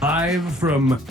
Live from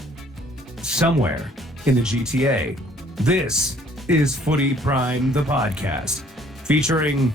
somewhere in the GTA, this is Footy Prime, the podcast, featuring,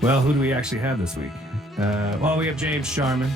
well, who do we actually have this week? Well, we have James Sharman.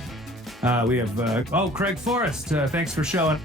We have, Craig Forrest. Thanks for showing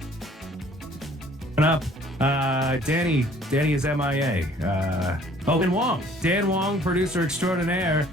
up. Danny is MIA. Dan Wong, producer extraordinaire.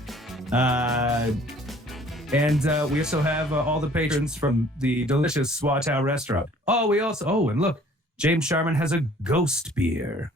And we also have all the patrons from the delicious Swatow restaurant. And look, James Sharman has a ghost beer.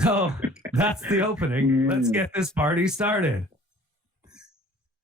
So that's the opening. Let's get this party started.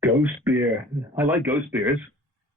Ghost beer. I like ghost beers.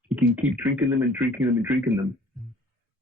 You can keep drinking them and drinking them and drinking them.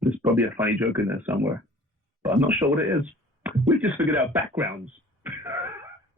There's probably a funny joke in there somewhere, but I'm not sure what it is. We've just figured out backgrounds.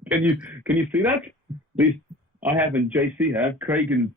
Can you see that? At least I have, and JC have. Craig and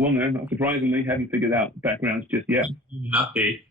Wonger, not surprisingly, haven't figured out backgrounds just yet. An update.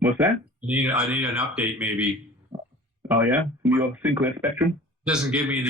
What's that? I need an update, maybe. Oh yeah, from your Sinclair Spectrum. It doesn't give me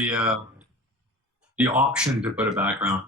the option to put a background.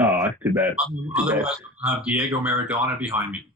Oh, that's too bad. Otherwise, I have Diego Maradona behind me.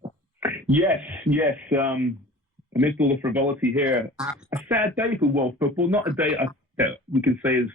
Yes. Amidst all the frivolity here, a sad day for world football. Not a day that we can say is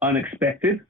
unexpected.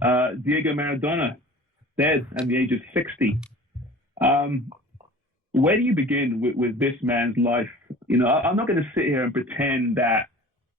Diego Maradona, dead at the age of 60. Where do you begin with this man's life? You know, I'm not going to sit here and pretend that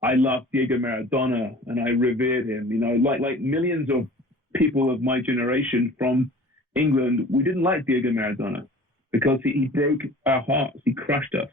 I love Diego Maradona and I revered him. You know, like millions of people of my generation from England, we didn't like Diego Maradona because he broke our hearts. He crushed us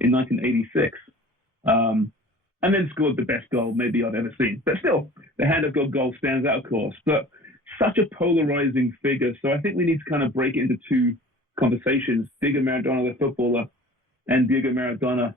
in 1986. And then scored the best goal maybe I've ever seen. But still, the hand of God goal stands out, of course. But such a polarizing figure. So I think we need to kind of break it into two conversations. Diego Maradona, the footballer, and Diego Maradona,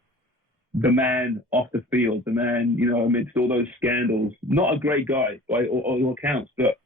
the man off the field, the man, you know, amidst all those scandals. Not a great guy by all accounts, but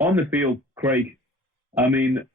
on the field, Craig, I mean,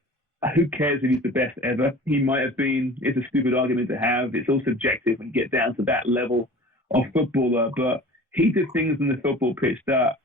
who cares if he's the best ever? He might have been. It's a stupid argument to have. It's all subjective when you get down to that level of footballer, but he did things in the football pitch that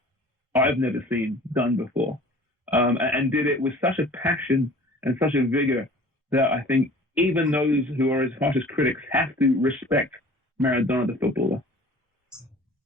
I've never seen done before, and did it with such a passion and such a vigor that I think even those who are his harshest critics have to respect Maradona, the footballer.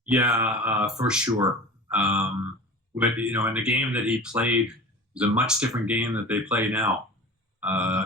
Yeah, for sure. But, you know, in the game that he played, it was a much different game that they play now.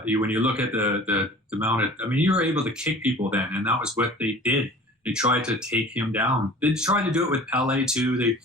When you look at the amount of, I mean, you were able to kick people then, and that was what they did. They tried to take him down. They tried to do it with Pelé too.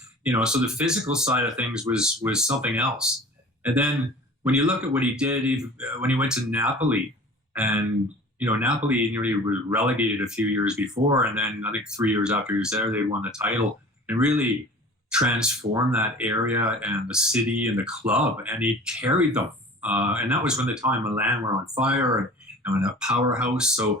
So the physical side of things was something else. And then when you look at what he did, when he went to Napoli, and Napoli nearly was relegated a few years before, and then I think 3 years after he was there, they won the title and really transformed that area and the city and the club, and he carried them. And that was when the time Milan were on fire and a powerhouse. So.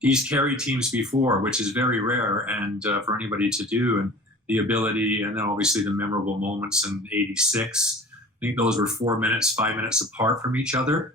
He's carried teams before, which is very rare, and for anybody to do, and the ability, and then obviously the memorable moments in '86. I think those were 5 minutes apart from each other.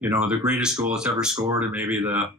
You know, the greatest goal that's ever scored, and maybe the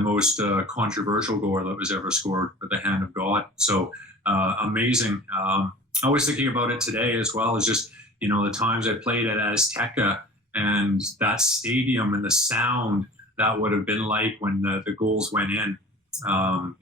most controversial goal that was ever scored with the hand of God. So amazing. I was thinking about it today as well, as just, you know, the times I played at Azteca and that stadium and the sound that would have been like when the goals went in.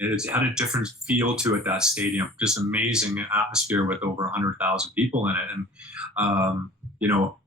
It had a different feel to it, that stadium. Just amazing atmosphere with over 100,000 people in it. And,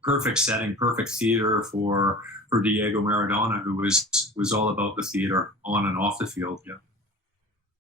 perfect setting, perfect theater for Diego Maradona, who was all about the theater on and off the field. Yeah.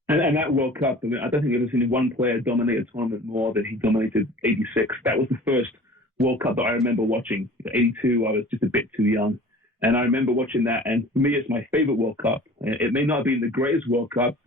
And that World Cup, I mean, I don't think I've ever seen one player dominate a tournament more than he dominated '86. That was the first World Cup that I remember watching. '82, I was just a bit too young. And I remember watching that, and for me, it's my favorite World Cup. It may not have been the greatest World Cup,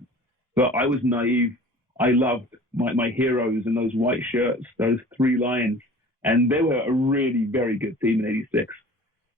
but I was naive. I loved my heroes and those white shirts, those three lions. And they were a really very good team in '86.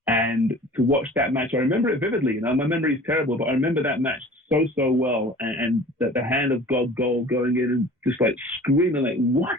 And to watch that match, I remember it vividly. You know, my memory is terrible, but I remember that match so well. And the hand of God goal going in and just like screaming like, what?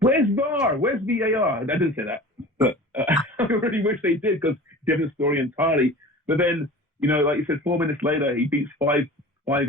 Where's VAR? Where's VAR? I didn't say that, but I really wish they did, because different story entirely. But then, you know, like you said, 4 minutes later, he beats five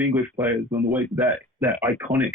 English players on the way to that iconic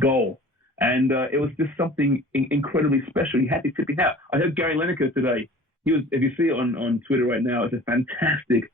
goal. And it was just something incredibly special. He had to tip it out. I heard Gary Lineker today. If you see it on Twitter right now, it's a fantastic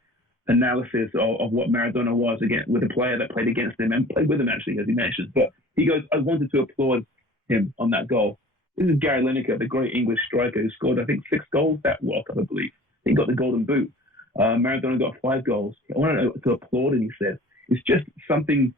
analysis of what Maradona was again with a player that played against him and played with him, actually, as he mentioned. But he goes, I wanted to applaud him on that goal. This is Gary Lineker, the great English striker who scored, I think, 6 goals that World Cup, I believe. He got the Golden Boot. Maradona got 5 goals. I wanted to applaud him, he said. It's just something,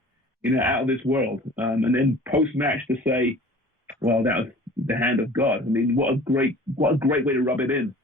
out of this world. And then post-match to say, well, that was the hand of God. I mean, what a great way to rub it in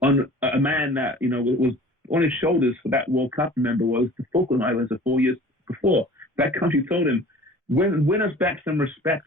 on a man that, was on his shoulders for that World Cup, remember, was the Falkland Islands 4 years before. That country told him, win us back some respect.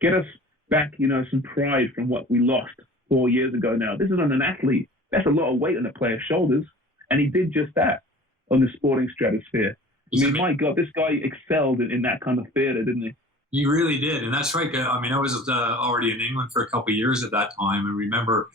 Get us back, some pride from what we lost 4 years ago now. This is on an athlete. That's a lot of weight on a player's shoulders. And he did just that on the sporting stratosphere. I mean, my God, this guy excelled in that kind of theater, didn't he? He really did. And that's right. I mean, I was already in England for a couple of years at that time and remember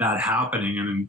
that happening. I mean,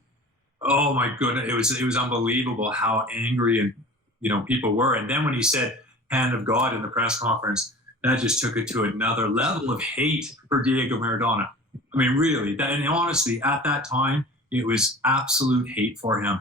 oh my goodness, it was unbelievable how angry and people were. And then when he said "hand of God" in the press conference, that just took it to another level of hate for Diego Maradona. I mean, really, and honestly, at that time, it was absolute hate for him.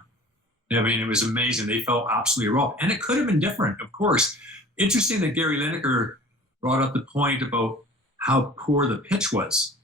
I mean, it was amazing. They felt absolutely robbed, and it could have been different, of course. Interesting that Gary Lineker brought up the point about how poor the pitch was.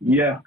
Yeah.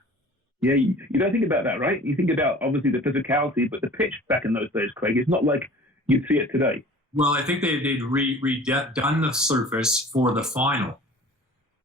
Yeah, you don't think about that, right? You think about, obviously, the physicality, but the pitch back in those days, Craig, it's not like you'd see it today. Well, I think they'd redone the surface for the final.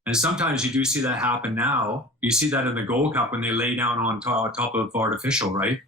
And sometimes you do see that happen now. You see that in the Gold Cup when they lay down on top of artificial, right?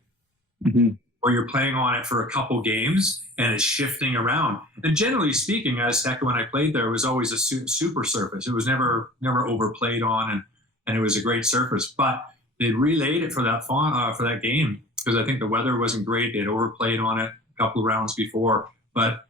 Mm-hmm. Or you're playing on it for a couple games and it's shifting around. And generally speaking, Azteca, when I played there, it was always a super surface. It was never overplayed on, and it was a great surface. But they relayed it for that game because I think the weather wasn't great. They'd overplayed on it a couple of rounds before, but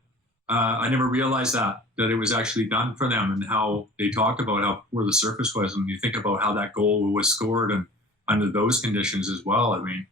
I never realized that it was actually done for them and how they talked about how poor the surface was. And you think about how that goal was scored and under those conditions as well. I mean,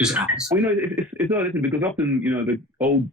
just well, it's not interesting because often the old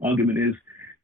argument is,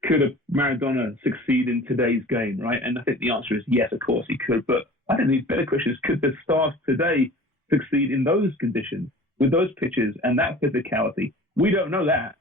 could a Maradona succeed in today's game, right? And I think the answer is yes, of course he could. But I think the better question is, could the stars today succeed in those conditions, with those pitches and that physicality? We don't know that.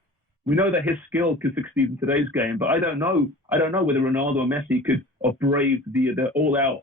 We know that his skill could succeed in today's game, but I don't know whether Ronaldo or Messi could have braved the all-out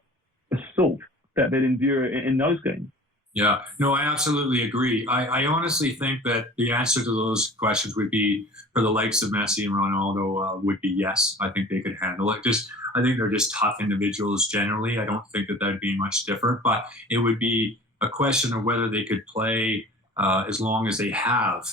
assault that they'd endure in those games. Yeah, no, I absolutely agree. I honestly think that the answer to those questions would be, for the likes of Messi and Ronaldo, would be yes. I think they could handle it. I think they're just tough individuals generally. I don't think that that'd be much different, but it would be a question of whether they could play as long as they have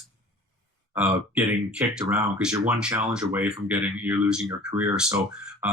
getting kicked around, because you're one challenge away from you're losing your career. So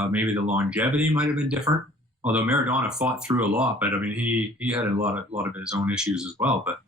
maybe the longevity might have been different. Although Maradona fought through a lot, but I mean, he had a lot of his own issues as well. But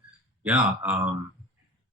yeah,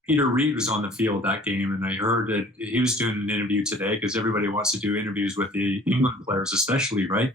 Peter Reid was on the field that game, and I heard that he was doing an interview today because everybody wants to do interviews with the England players, especially, right?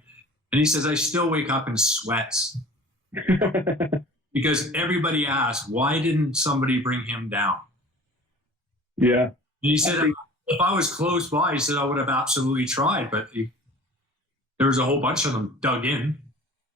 And he says, I still wake up in sweats because everybody asked, why didn't somebody bring him down? Yeah. And he said, if I was close by, he said, I would have absolutely tried, but there was a whole bunch of them dug in.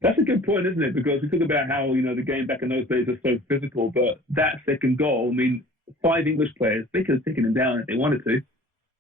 That's a good point, isn't it? Because we talk about how, the game back in those days was so physical, but that second goal, I mean, 5 English players, they could have taken him down if they wanted to.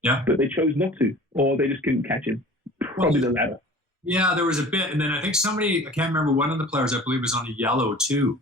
Yeah. But they chose not to, or they just couldn't catch him. Probably the latter. Yeah, there was a bit. And then I think somebody, I can't remember, one of the players, I believe, was on a yellow too.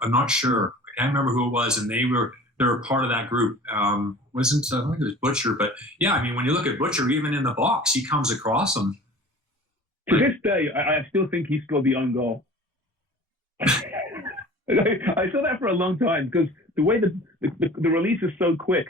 I'm not sure. I can't remember who it was. And they were part of that group. I think it was Butcher. But yeah, I mean, when you look at Butcher, even in the box, he comes across them. To this day, I still think he scored the own goal. I saw that for a long time because the way the release is so quick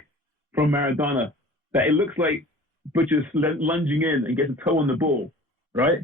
from Maradona that it looks like Butcher's lunging in and gets a toe on the ball, right?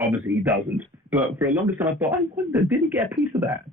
Obviously, he doesn't. But for a longer time, I thought, I wonder, did he get a piece of that?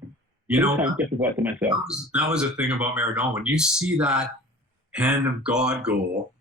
Justify to myself. That was the thing about Maradona. When you see that hand of God goal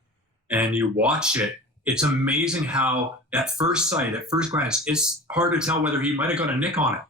and you watch it, it's amazing how at first sight, at first glance, it's hard to tell whether he might have got a nick on it.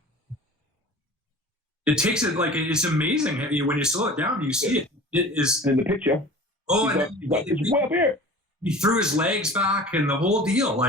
It takes it it's amazing. I mean, when you slow it down, you see it. It is in the picture. Oh, it's way up here. He threw his legs back and the whole deal.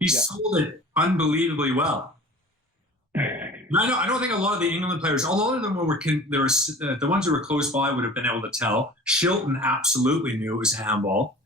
He sold it unbelievably well. I don't think a lot of the England players, a lot of them the ones who were close by would have been able to tell. Shilton absolutely knew it was handball.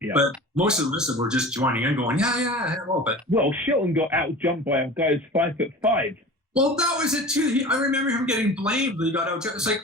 Yeah. But most of the rest of them were just joining in going, yeah, handball. But Shilton got out-jumped by a guy who's 5'5". Well, that was it too. I remember him getting blamed when he got out. It's like,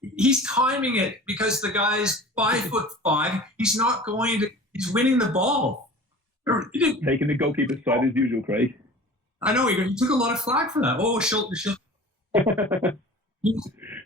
he's timing it because the guy's 5'5". He's not going to, he's winning the ball. Taking the goalkeeper's side as usual, Craig. I know, he took a lot of flack for that. Oh, Shilton.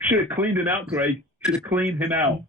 Should have cleaned him out, Craig. Should have cleaned him out.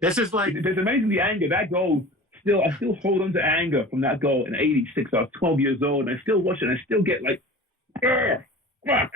This is like... There's amazingly anger. That goal, I still hold on to anger from that goal in 86. I was 12 years old, and I still watch it, and I still get like, fuck.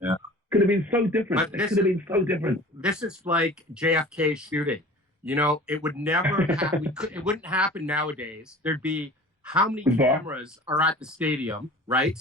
Yeah. Could have been so different. It could have been so different. This is like JFK shooting. You know, it would never happen. It wouldn't happen nowadays. There'd be how many cameras are at the stadium, right?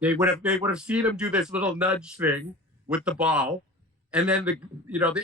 They would have seen him do this little nudge thing with the ball, and then the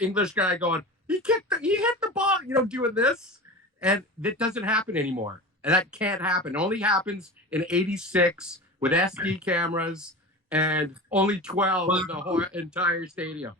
English guy going, he hit the ball, doing this, and it doesn't happen anymore, and that can't happen. It only happens in '86 with SD cameras and only 12 in the whole entire stadium.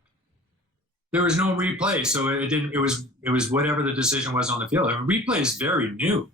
There was no replay, so it didn't. It was whatever the decision was on the field. And replay is very new.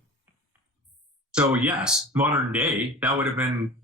So yes, modern day, that would have been.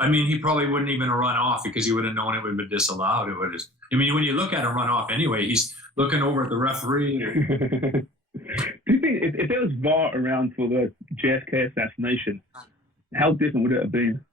I mean, he probably wouldn't even run off because he would have known it would have been disallowed. It would have. I mean, when you look at him run off anyway, he's looking over at the referee. Do you think if there was VAR around for the JFK assassination, how different would it have been?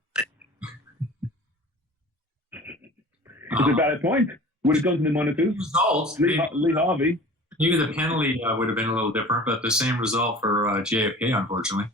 It's a valid point. Would have gone to the monitors. Results. Lee Harvey. Maybe the penalty would have been a little different, but the same result for JFK, unfortunately.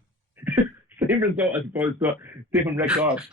Same result as opposed to different red cards.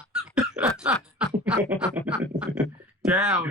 Down.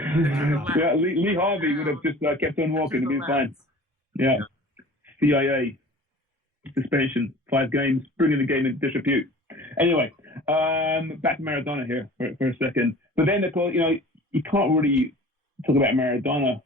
Yeah, Lee Harvey would have just kept on walking and been fine. Yeah. CIA suspension, 5 games, bringing the game into disrepute. Anyway, back to Maradona here for a second. But then, of course, you can't really talk about Maradona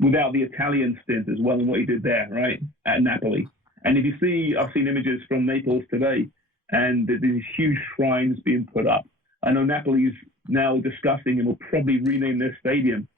without the Italian stint as well and what he did there, right, at Napoli. And if you see, I've seen images from Naples today, and there's these huge shrines being put up. I know Napoli's now discussing and will probably rename their stadium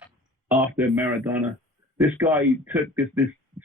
after Maradona. This guy took this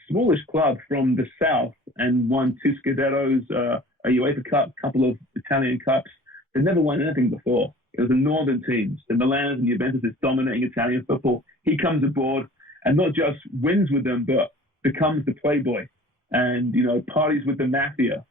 smallish club from the south and won 2 Scudettos, a UEFA Cup, a couple of Italian Cups. They never won anything before. It was the northern teams, the Milans and Juventus, is dominating Italian football. He comes aboard and not just wins with them, but becomes the playboy and, parties with the mafia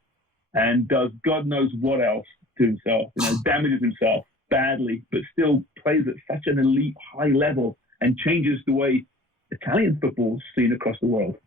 and does God knows what else to himself, damages himself badly, but still plays at such an elite high level and changes the way Italian football is seen across the world.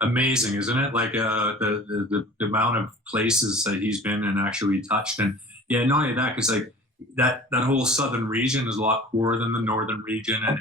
Amazing, isn't it? Like the amount of places that he's been and actually touched. And yeah, not only that, because like that whole southern region is a lot poorer than the northern region. And,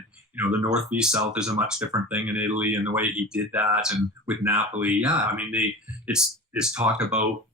the north v south is a much different thing in Italy, and the way he did that. And with Napoli, yeah, I mean, it's talked about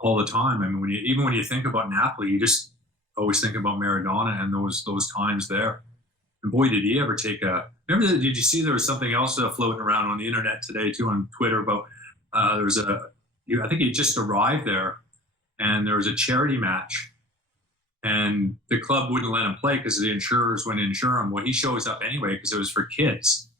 all the time. I mean, when you think about Napoli, you just always think about Maradona and those times there. And boy, did he ever take did you see there was something else floating around on the internet today too, on Twitter about, I think he just arrived there and there was a charity match and the club wouldn't let him play because the insurers wouldn't insure him. Well, he shows up anyway because it was for kids.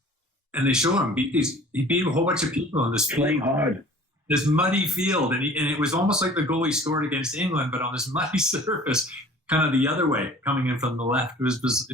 And they show him, he beat a whole bunch of people on this playing hard. This muddy field, and it was almost like the goal he scored against England, but on this muddy surface, kind of the other way, coming in from the left. It was just,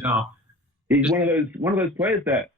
He's one of those players that,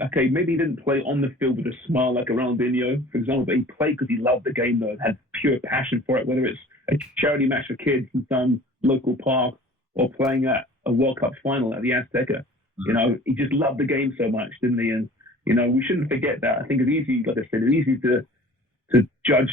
okay, maybe he didn't play on the field with a smile like a Ronaldinho, for example, but he played because he loved the game, though, and had pure passion for it, whether it's a charity match for kids in some local park or playing at a World Cup final at the Azteca. He just loved the game so much, didn't he? And, we shouldn't forget that. I think it's easy, like I said, it's easy to judge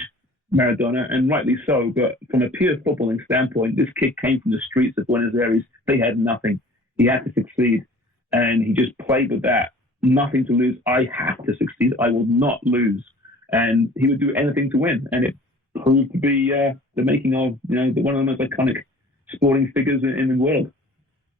Maradona, and rightly so, but from a pure footballing standpoint, this kid came from the streets of Buenos Aires. They had nothing. He had to succeed, and he just played with that. Nothing to lose. I have to succeed. I will not lose. And he would do anything to win, and it proved to be the making of one of the most iconic sporting figures in the world.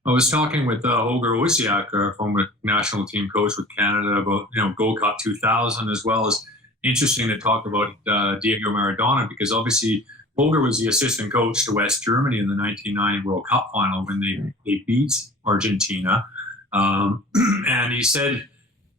I was talking with Holger Osiak, former national team coach with Canada, about Gold Cup 2000, as well as interesting to talk about Diego Maradona, because obviously Holger was the assistant coach to West Germany in the 1990 World Cup final when they beat Argentina. And he said,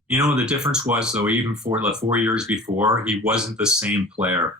the difference was, though, even for the 4 years before, he wasn't the same player.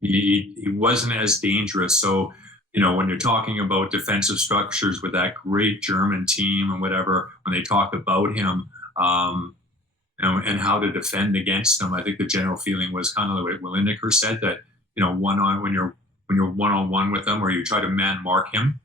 He wasn't as dangerous. So, when you're talking about defensive structures with that great German team and whatever, when they talk about him, and how to defend against them, I think the general feeling was kind of like what Lineker said, that, when you're one-on-one with him or you try to man mark him,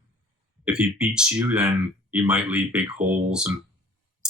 if he beats you, then he might leave big holes. And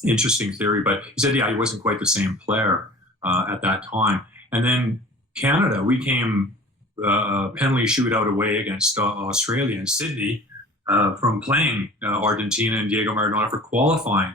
interesting theory. But he said, he wasn't quite the same player at that time. And then Canada, we came penalty shootout away against Australia in Sydney from playing Argentina and Diego Maradona to qualify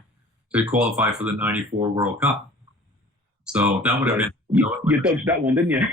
for the 94 World Cup. So that would have been... You dodged that one, didn't you?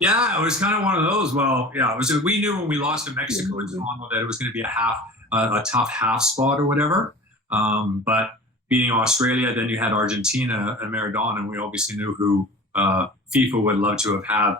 Yeah, it was kind of one of those. Well, yeah, we knew when we lost to Mexico in Toronto that it was going to be a tough half spot or whatever. But beating Australia, then you had Argentina and Maradona, and we obviously knew who FIFA would love to have had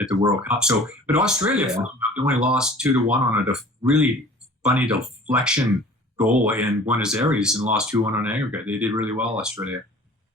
at the World Cup. So, but Australia they only lost 2-1 on a really funny deflection goal in Buenos Aires and lost 2-1 on aggregate. They did really well, Australia.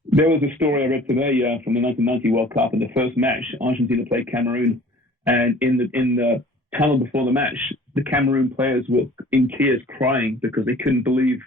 There was a story I read today from the 1990 World Cup. In the first match, Argentina played Cameroon, and in the tunnel before the match, the Cameroon players were in tears, crying because they couldn't believe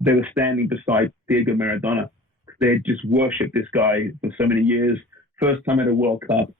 they were standing beside Diego Maradona. They had just worshipped this guy for so many years. First time at a World Cup,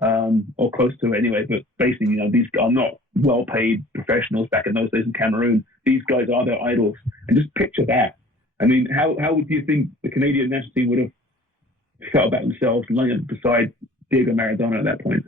or close to it anyway. But basically, these are not well-paid professionals back in those days in Cameroon. These guys are their idols. And just picture that. I mean, how would you think the Canadian national team would have felt about themselves lying beside Diego Maradona at that point?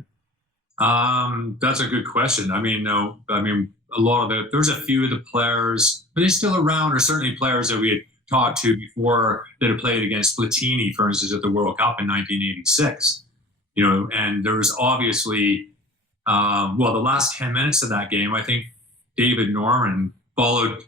That's a good question. A lot of there's a few of the players, but they're still around, or certainly players that we had talked to before that had played against Platini, for instance, at the World Cup in 1986. And there was obviously, the last 10 minutes of that game, I think David Norman followed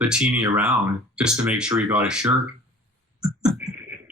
Platini around just to make sure he got a shirt.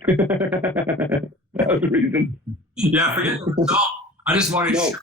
That was the reason. Yeah, forget the result. I just wanted a shirt.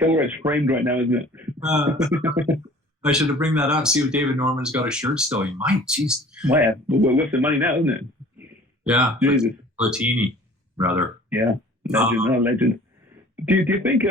Somewhere it's framed right now, isn't it? I should have bring that up. See if David Norman's got a shirt still. He might. Jeez. Well, we're worth the money now, isn't it? Yeah. Jesus. Platini, rather. Yeah. Legend. Do you think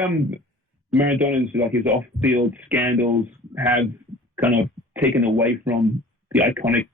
Maradona's his off-field scandals have kind of taken away from the iconic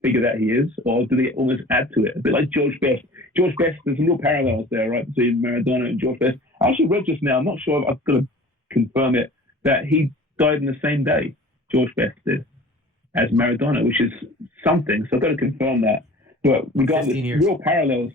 figure that he is, or do they almost add to it? A bit like George Best. George Best, there's some real parallels there, right, between Maradona and George Best. I actually read just now, I'm not sure if I've got to confirm it, that he died in the same day, George Best did, as Maradona, which is something. So I've got to confirm that. But regardless, real parallels.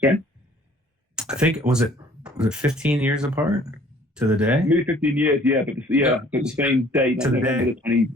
Sorry? I think, was it 15 years apart to the day? Maybe 15 years, but the same day. To the day. 20,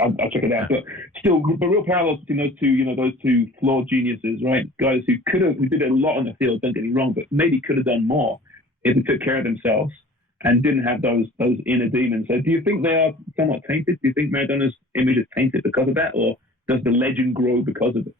I'll check it out. But still, the real parallels between those two flawed geniuses, right? Guys who did a lot on the field, don't get me wrong, but maybe could have done more if they took care of themselves and didn't have those inner demons. So do you think they are somewhat tainted? Do you think Maradona's image is tainted because of that, or does the legend grow because of it?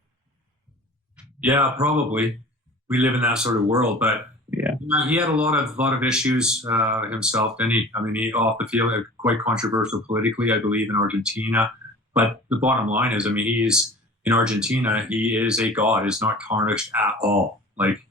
Yeah, probably. We live in that sort of world, but yeah, he had a lot of issues himself. Then he off the field, quite controversial politically, I believe, in Argentina. But the bottom line is, he's in Argentina. He is a god. He's not tarnished at all. Like,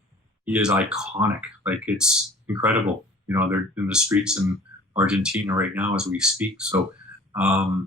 he is iconic. Like, it's incredible. They're in the streets in Argentina right now as we speak. So, I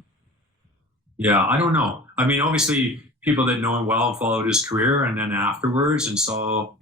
don't know. Obviously, people that know him well and followed his career, and then afterwards, and saw,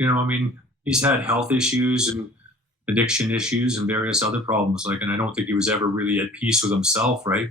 he's had health issues and addiction issues and various other problems. And I don't think he was ever really at peace with himself, right?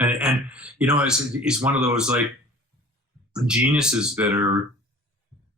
And he's one of those geniuses that are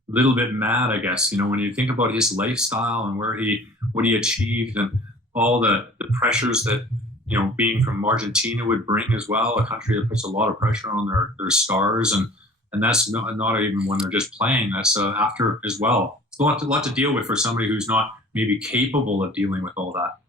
a little bit mad, I guess. When you think about his lifestyle and what he achieved, and all the pressures that being from Argentina would bring as well, a country that puts a lot of pressure on their stars, and that's not even when they're just playing. That's after as well. It's a lot to deal with for somebody who's not maybe capable of dealing with all that.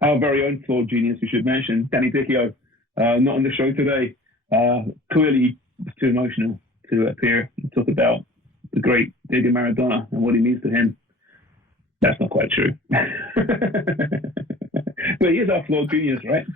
Our very own flawed genius, we should mention, Danny Dichio, not on the show today. Clearly, it's too emotional to appear and talk about the great Diego Maradona and what he means to him. That's not quite true. But he is our flawed genius, right?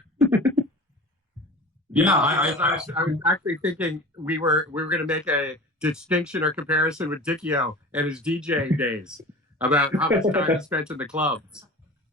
Yeah, I was actually thinking we were going to make a distinction or comparison with Dicchio and his DJ days about how much time he spent in the clubs.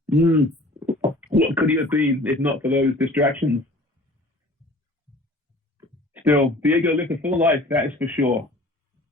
What could he have been if not for those distractions? Still, Diego lived a full life, that is for sure.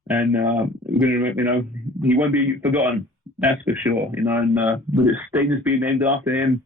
And we're gonna, he won't be forgotten. That's for sure. And with his stadiums being named after him,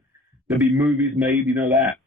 there'll be movies made. You know that.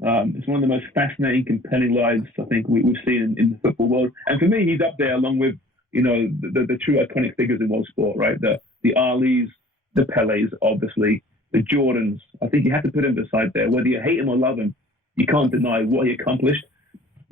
It's one of the most fascinating, compelling lives I think we've seen in the football world. And for me, he's up there along with the true iconic figures in world sport, right? The Alis, the Pelés, obviously, the Jordans. I think you have to put him beside there. Whether you hate him or love him, you can't deny what he accomplished,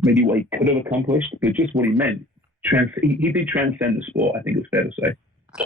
maybe what he could have accomplished, but just what he meant. He did transcend the sport, I think it's fair to say.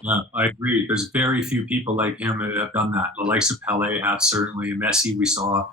Yeah, I agree. There's very few people like him that have done that. The likes of Pelé have certainly. Messi, we saw,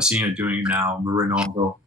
seeing it doing it now, Ronaldo,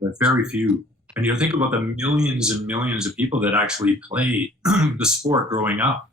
but very few. And you think about the millions and millions of people that actually play the sport growing up.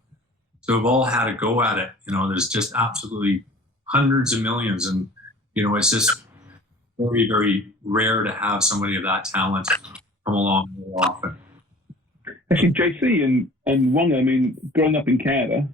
So we've all had a go at it. There's just absolutely hundreds of millions. And, it's just very, very rare to have somebody of that talent come along more often. Actually, JC and Wonga, growing up in Canada,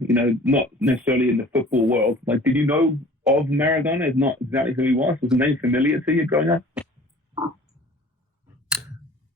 not necessarily in the football world, did you know of Maradona? Is not exactly who he was? Was the name familiar to you growing up?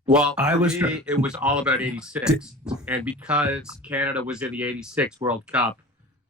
Well, it was all about 86. And because Canada was in the 86 World Cup,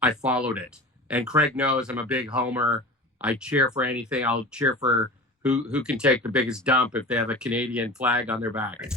I followed it. And Craig knows I'm a big homer. I cheer for anything. I'll cheer for who can take the biggest dump if they have a Canadian flag on their back.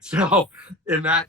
So in that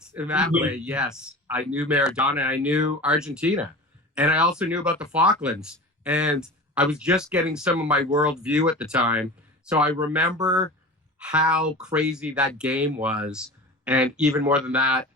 way, yes, I knew Maradona. I knew Argentina. And I also knew about the Falklands. And I was just getting some of my worldview at the time. So I remember how crazy that game was. And even more than that,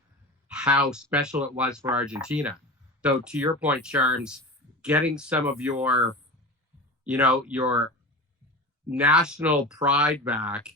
how special it was for Argentina. So to your point, Charms, getting some of your national pride back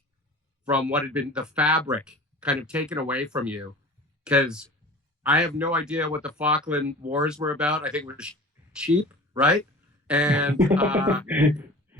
from what had been the fabric kind of taken away from you, because I have no idea what the Falkland Wars were about. I think it was sheep, right? And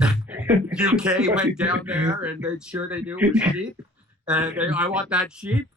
UK went down there and made sure they knew it was sheep. And I want that sheep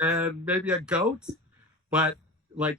and maybe a goat. But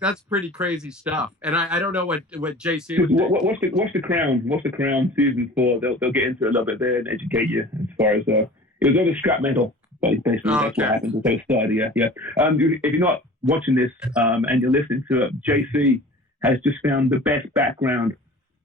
that's pretty crazy stuff. And I don't know what JC was doing. What's the Crown? What's the Crown season 4? They'll get into it a little bit there and educate you as far as it was over scrap metal. Basically, that's what happens. So it started, yeah. If you're not watching this and you're listening to it, JC has just found the best background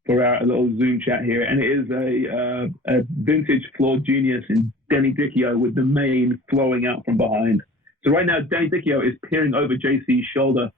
for our little Zoom chat here, and it is a vintage flawed genius in Danny Dicchio with the mane flowing out from behind. So right now, Danny Dicchio is peering over JC's shoulder.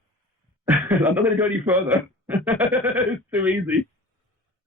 I'm not going to go any further. It's too easy.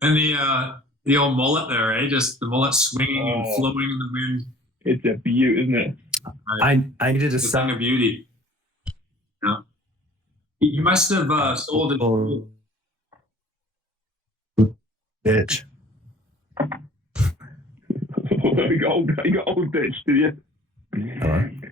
And the old mullet there, eh? Just the mullet swinging and flowing in the wind. It's a beauty, isn't it? I needed a song of beauty. Yeah. You must have sold it. Bitch. you got old bitch, did you?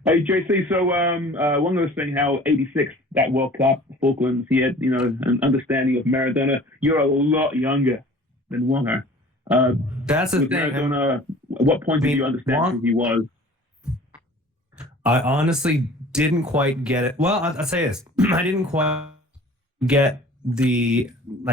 Hey JC, so one was saying how 86, that World Cup, Falklands, he had an understanding of Maradona. You're a lot younger than Wonga. That's the thing. Maradona, at what point did you understand who he was? I honestly didn't quite get it. Well, I'll say this: I didn't quite get the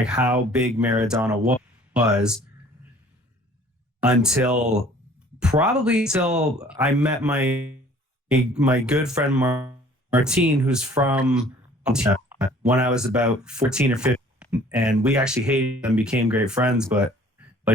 how big Maradona was until I met my good friend Martine, who's from when I was about 14 or 15, and we actually hated and became great friends. But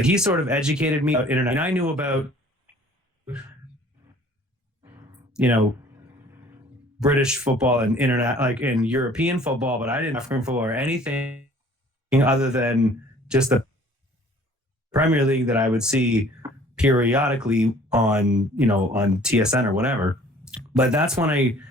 he sort of educated me about internet. And I knew about British football and internet, in European football, but I didn't know African football or anything other than just the Premier League that I would see periodically on TSN or whatever. But that's when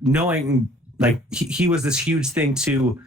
knowing he was this huge thing to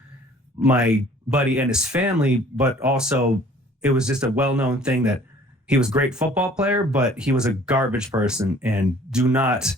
my buddy and his family, but also it was just a well-known thing that he was a great football player, but he was a garbage person. And do not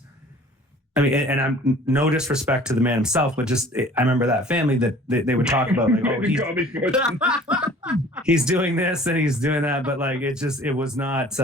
I mean, and I'm no disrespect to the man himself, but just I remember that family that they would talk about like, oh, he's doing this and he's doing that, but like it was not.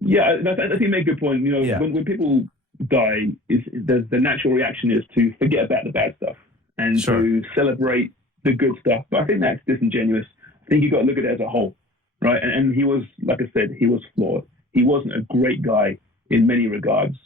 Yeah, I think you make a good point. You know, when people die, the natural reaction is to forget about the bad stuff and to celebrate the good stuff. But I think that's disingenuous. I think you've got to look at it as a whole, right? And he was, like I said, he was flawed. He wasn't a great guy in many regards,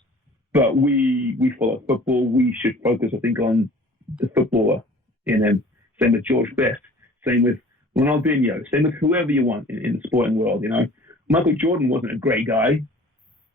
but we follow football. We should focus, I think, on the footballer in him. Same with George Best. Same with Ronaldinho. Same with whoever you want in the sporting world. You know, Michael Jordan wasn't a great guy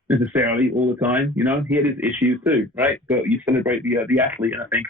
necessarily all the time. You know, he had his issues too, right? But you celebrate the athlete, and I think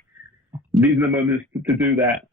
these are the moments to do that.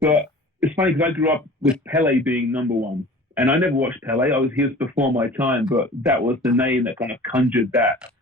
But it's funny because I grew up with Pele being number one. And I never watched Pele. He was before my time, but that was the name that kind of conjured that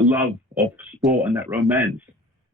love of sport and that romance.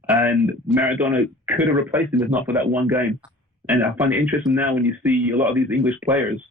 And Maradona could have replaced him if not for that one game. And I find it interesting now when you see a lot of these English players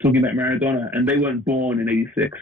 talking about Maradona, and they weren't born in '86.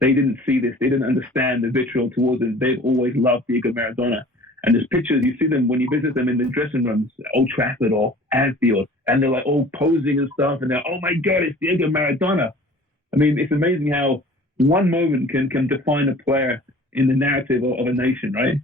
They didn't see this. They didn't understand the vitriol towards him. They've always loved Diego Maradona. And there's pictures, you see them when you visit them in the dressing rooms, Old Trafford or Anfield, and they're like all posing and stuff, and they're, oh my God, it's Diego Maradona. I mean, it's amazing how one moment can define a player in the narrative of a nation, right?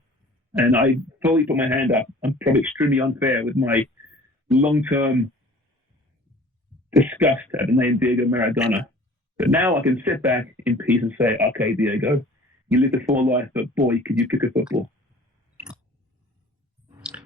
And I fully put my hand up. I'm probably extremely unfair with my long-term disgust at the name Diego Maradona. But now I can sit back in peace and say, okay, Diego, you lived a full life, but boy, could you kick a football.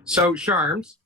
So, Sharms,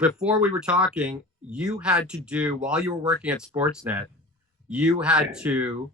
before we were talking, you had to do, while you were working at Sportsnet, you had to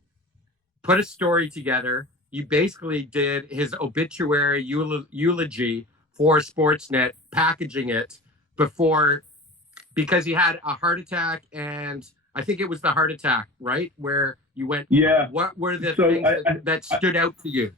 put a story together. You basically did his obituary eulogy for Sportsnet, packaging it because he had a heart attack, and I think it was the heart attack, right? Where you went, what were the things that stood out to you?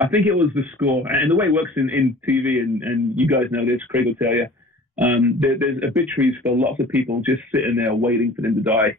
I think it was the score, and the way it works in TV, and you guys know this, Craig will tell you, there's obituaries for lots of people just sitting there waiting for them to die,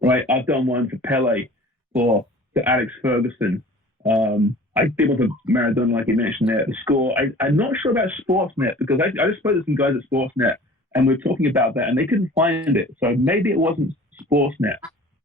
right? I've done one for Pele, for Alex Ferguson. I did one for Maradona, like you mentioned there, the score. I'm not sure about Sportsnet, because I just spoke to some guys at Sportsnet, and we were talking about that, and they couldn't find it, so maybe it wasn't Sportsnet.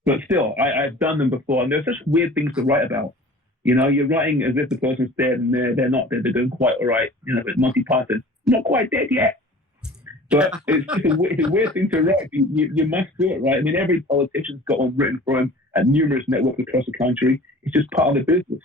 But still, I've done them before, and there's such weird things to write about. You know, you're writing as if the person's dead, and they're not dead. They're doing quite all right. You know, but Monty Python, not quite dead yet. But it's just a weird thing to write. You must do it, right? I mean, every politician's got one written for him at numerous networks across the country. It's just part of the business.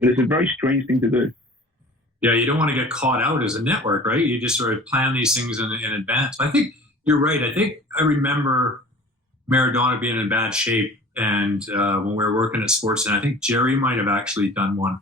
But it's a very strange thing to do. Yeah, you don't want to get caught out as a network, right? You just sort of plan these things in advance. I think you're right. I think I remember Maradona being in bad shape. And when we were working at Sports, and I think Jerry might have actually done one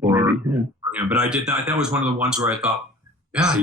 for him. But I did that. That was one of the ones where I thought, yeah,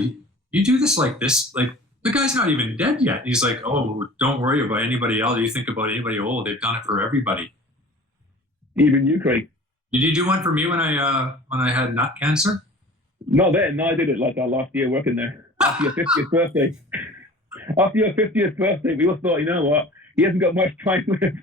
you do this like this. Like, the guy's not even dead yet. And he's like, oh, don't worry about anybody else. You think about anybody old. They've done it for everybody. Even you, Craig. Did you do one for me when I had nut cancer? Not then. No, I did it like our last year working there. After your 50th birthday. After your 50th birthday, we all thought, you know what? He hasn't got much time left.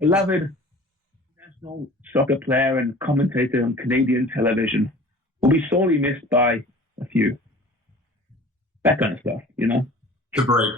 Beloved national soccer player and commentator on Canadian television will be sorely missed by a few. That kind of stuff, you know? To break.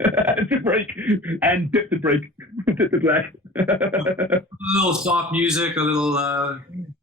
To break. And dip the break. Dip the black. A little soft music, a little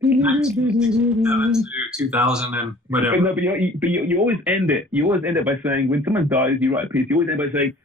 2000 and whatever. But you always end it. You always end it by saying, when someone dies, you write a piece, you always end by saying,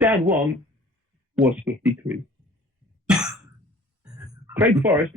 Dan Wong was 53. Craig Forrest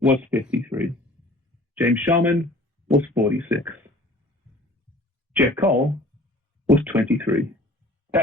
was 53. James Sharman was 46. Jeff Cole was 23.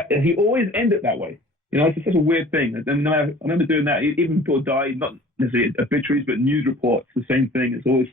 He always ended that way. You know, it's just such a weird thing. And I remember doing that, even before dying, not necessarily obituaries, but news reports, the same thing. It's always,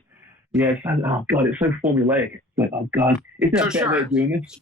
it's like, oh God, it's so formulaic. It's like, oh God, isn't that a better way of doing this?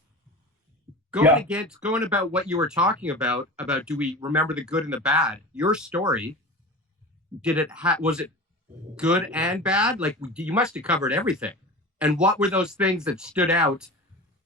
Going about what you were talking about do we remember the good and the bad? Your story, was it good and bad? Like, you must have covered everything. And what were those things that stood out,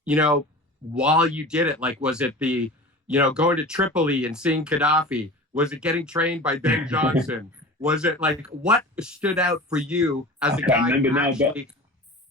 you know, while you did it? Like, was it the going to Tripoli and seeing Gaddafi? Was it getting trained by Ben Johnson? Was it like, what stood out for you as a guy who actually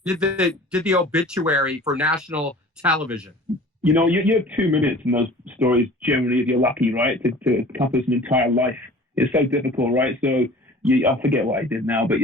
did the obituary for national television? You have 2 minutes in those stories generally, if you're lucky, right, to encompass an entire life. It's so difficult, right? So I forget what I did now, but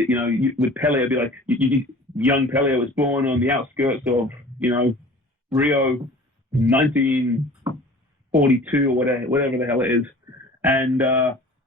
with Pele, it'd be like young Pele was born on the outskirts of Rio, 1942 or whatever the hell it is, and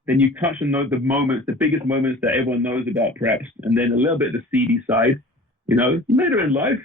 then you touch on the moments, the biggest moments that everyone knows about, perhaps, and then a little bit of the seedy side. Later in life,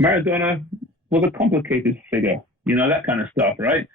Maradona was a complicated figure, that kind of stuff, right?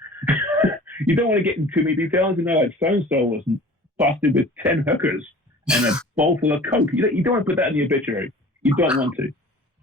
You don't want to get into too many details, like so-and-so was busted with 10 hookers and a bowl full of coke. You don't want to put that in the obituary. You don't want to.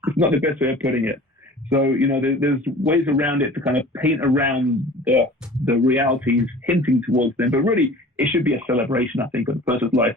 It's not the best way of putting it. So, there's ways around it to kind of paint around the realities, hinting towards them. But really, it should be a celebration, I think, of the person's life.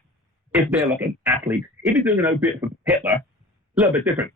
If they're like an athlete. If you're doing an obit for Hitler, a little bit different,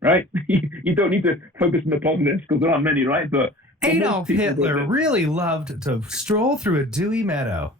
right? You don't need to focus on the positives because there aren't many, right? But Adolf Hitler really loved to stroll through a dewy meadow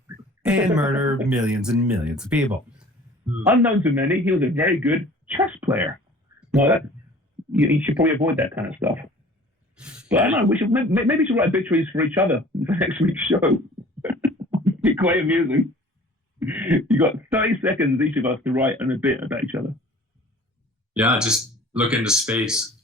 and murder millions and millions of people. Unknown to many, he was a very good chess player. No, you should probably avoid that kind of stuff. But I don't know, maybe we should write obituaries for each other for next week's show. Be quite amusing. You got 30 seconds each of us to write an obit about each other. Yeah, just look into space.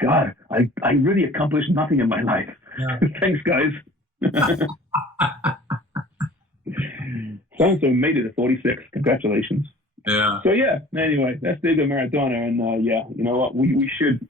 God, I really accomplished nothing in my life. Yeah. Thanks, guys. So-and-so made it to 46. Congratulations. Yeah. So, anyway, that's Diego Maradona. And, you know what? We should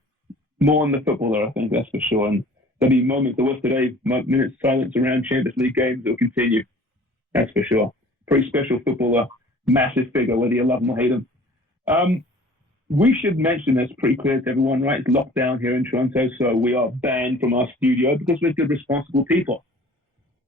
mourn the footballer, I think, that's for sure. And there'll be moments, there was today, minutes of silence around Champions League games that will continue. That's for sure. Pretty special footballer, massive figure, whether you love him or hate him. We should mention this pretty clear to everyone, right? It's lockdown here in Toronto, so we are banned from our studio because we're good, responsible people.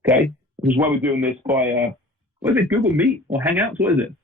Okay? Which is why we're doing this by, what is it, Google Meet or Hangouts? What is it?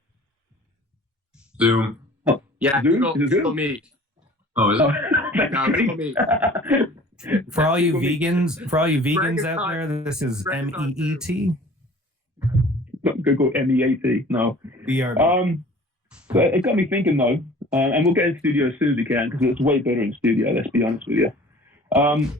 Zoom. Oh, yeah, Zoom? Google Meet. Oh, is it? No, Google Meet. For all you vegans out there, this is MEET. Google MEAT. No. BRB. So it got me thinking though, and we'll get in studio as soon as we can because it's way better in studio. Let's be honest with you. In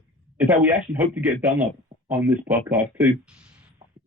fact, we actually hope to get Dunlop on this podcast too.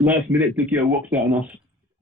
Last minute, Dickie walks out on us,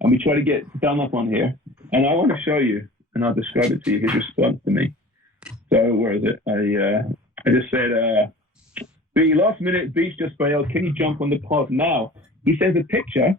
and we try to get Dunlop on here. And I want to show you, and I'll describe it to you. His response to me. So where is it? I just said, the last minute beach just failed. Can you jump on the pod now? He sends a picture.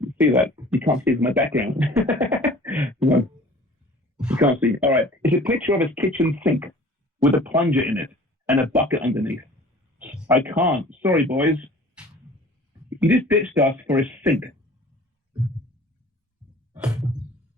You see that? You can't see it in my background. No. You can't see. All right. It's a picture of his kitchen sink with a plunger in it and a bucket underneath. I can't. Sorry, boys. He just ditched us for his sink.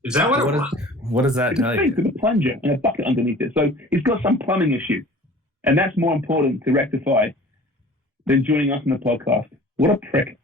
Is that what it was? What does that tell you? It's a sink with a plunger and a bucket underneath it. So he's got some plumbing issue. And that's more important to rectify than joining us on the podcast. What a prick.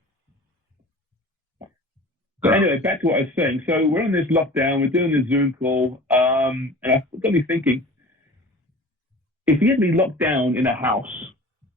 But anyway, back to what I was saying. So we're on this lockdown. We're doing this Zoom call. And it got me thinking, if you had been locked down in a house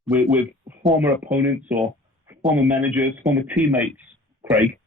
with former opponents or former managers, former teammates, Craig,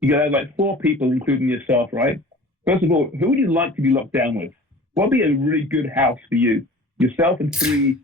you got like 4 people, including yourself, right? First of all, who would you like to be locked down with? What would be a really good house for you? Yourself and 3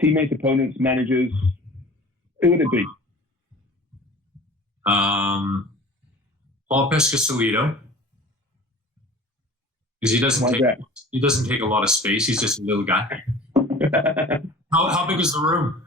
teammates, opponents, managers. Who would it be? Paul Pescasolido, because he doesn't take a lot of space. He's just a little guy. How big is the room?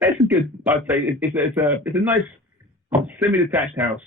That's a good. I'd say it's a nice semi-detached house.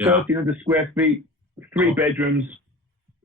Yeah. 1,300 square feet, 3 bedrooms,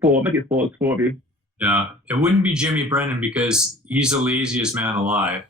4. Make it 4. It's 4 of you. Yeah, it wouldn't be Jimmy Brennan because he's the laziest man alive.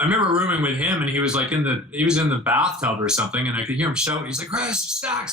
I remember rooming with him, and he was like in the bathtub or something, and I could hear him shout. He's like, "Chris, stack,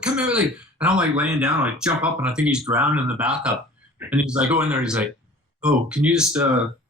come here!" And I'm like laying down, I jump up, and I think he's drowning in the bathtub. And he's like, "Go in there." He's like, "Oh, can you just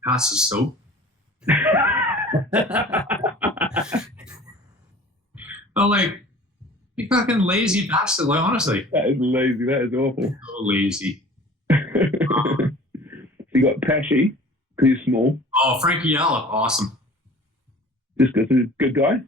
pass the soap?" I'm like, "You fucking lazy bastard!" Like honestly, that is lazy. That is awful. So lazy. So you got got Pesci, because he's small. Oh, Frankie Yallop, awesome. Just because he's a good guy.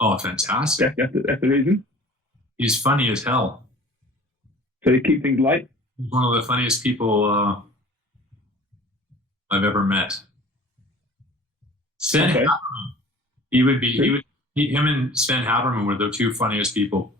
Oh, fantastic. That's the reason. He's funny as hell. So you keep things light? He's one of the funniest people I've ever met. Sven Haberman. Him and Sven Haberman were the two funniest people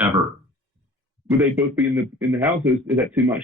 ever. Would they both be in the house, or is that too much?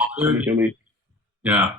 Yeah.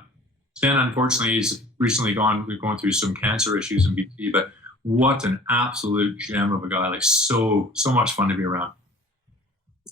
Sven, unfortunately, he's recently going through some cancer issues in BT, but what an absolute gem of a guy. Like, so much fun to be around.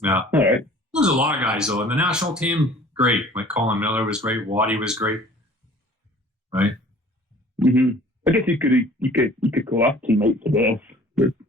Yeah. All right. There's a lot of guys, though. And the national team, great. Like, Colin Miller was great. Waddy was great. Right? Mm-hmm. I guess you could call us teammates to this.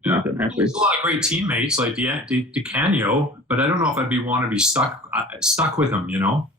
Yeah. There's a lot of great teammates like DiCanio, but I don't know if I'd want to be stuck with him, you know?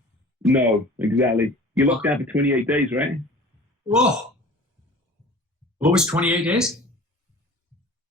No, exactly. You're locked down for 28 days, right? Whoa. What was 28 days?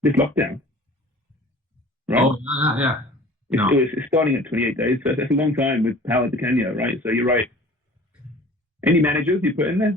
This lockdown. Right? Oh, yeah. No. It's starting at 28 days, so that's a long time with Paolo DiCanio, right? So you're right. Any managers you put in there?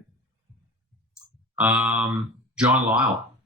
John Lyle.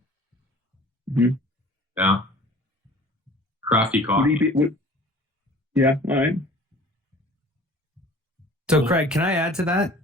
Mm-hmm. Yeah. Crafty coffee. Yeah, all right. So, Craig, can I add to that?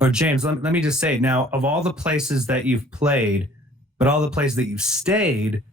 Or James, let me just say, now, of all the places that you've played, but all the places that you've stayed,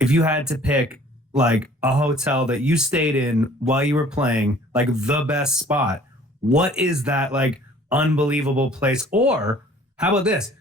if you had to pick like a hotel that you stayed in while you were playing, like the best spot, what is that like unbelievable place? Or how about this?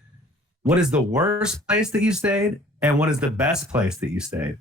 What is the worst place that you stayed? And what is the best place that you stayed?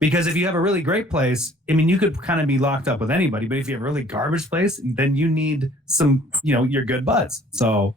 Because if you have a really great place, I mean, you could kind of be locked up with anybody, but if you have a really garbage place, then you need some, your good buds. So.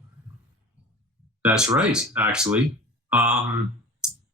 That's right, actually.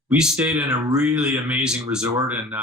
We stayed in a really amazing resort in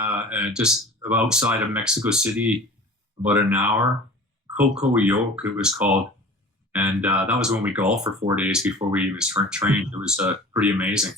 just outside of Mexico City, about an hour. Cocoyoc, it was called. And that was when we golfed for 4 days before we even trained. It was pretty amazing.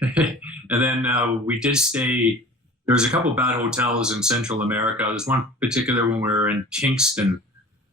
And then we did stay. There was a couple bad hotels in Central America. There's one particular when we were in Kingston.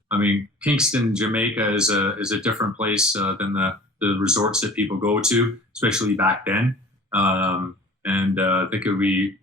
I mean, Kingston, Jamaica is a different place than the resorts that people go to, especially back then. I think we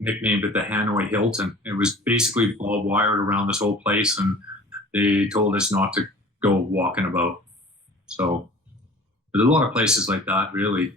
nicknamed it the Hanoi Hilton. It was basically all wired around this whole place, and they told us not to go walking about. So there's a lot of places like that, really.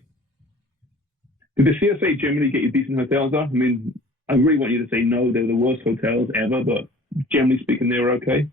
Did the CSA generally get you decent hotels, though? I mean, I really want you to say no, they're the worst hotels ever, but generally speaking, they were okay?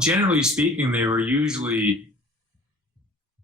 Generally speaking, they were usually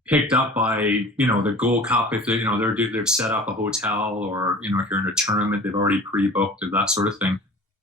picked up by, the Gold Cup. If they've set up a hotel, or, if you're in a tournament, they've already pre-booked or that sort of thing.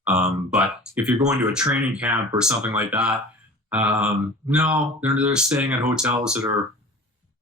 But if you're going to a training camp or something like that, no, they're staying at hotels that are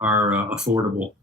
affordable.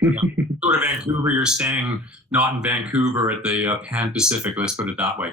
Go to Vancouver, you're staying not in Vancouver at the Pan Pacific, let's put it that way.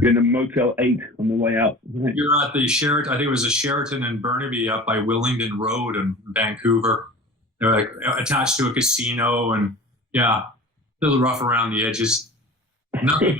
You're in a Motel 8 on the way out. Right. You're at the Sheraton, I think it was a Sheraton in Burnaby up by Willingdon Road in Vancouver. They're like attached to a casino, and yeah, a little rough around the edges. Nothing.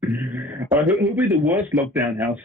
Who would be the worst lockdown house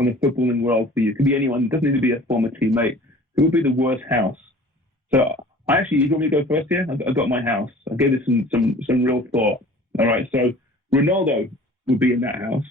on the footballing world for you? It could be anyone. It doesn't need to be a former teammate. Who would be the worst house? So you want me to go first here? I got my house. I gave this some real thought. All right. So Ronaldo would be in that house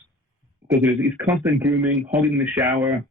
because it's constant grooming, hogging the shower,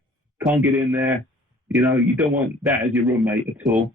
can't get in there. You don't want that as your roommate at all.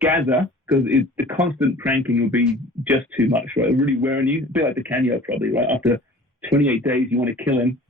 Gaza, because the constant pranking would be just too much, right? Really wearing you. A bit like the Canio probably, right? After 28 days, you want to kill him.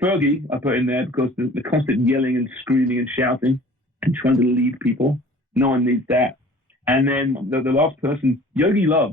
Fergie, I put in there because the constant yelling and screaming and shouting and trying to lead people. No one needs that. And then the last person, Yogi Love.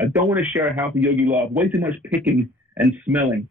I don't want to share a house with Yogi Love. Way too much picking and smelling.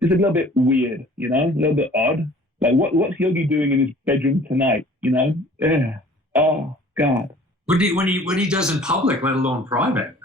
It's a little bit weird, a little bit odd. Like, what's Yogi doing in his bedroom tonight, Ugh. Oh, God. When he does in public, let alone private.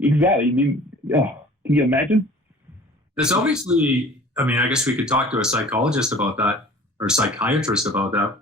Exactly. I mean, can you imagine? There's obviously, I guess we could talk to a psychologist about that, or a psychiatrist about that.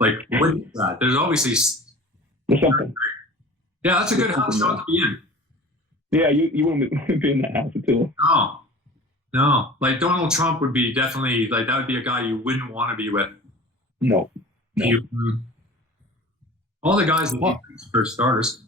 Like, what is that? There's obviously... There's something. Yeah, that's a good house not to be in. Yeah, you wouldn't be in that house at all. No. Like, Donald Trump would be definitely, like, that would be a guy you wouldn't want to be with. No. All the guys that for starters.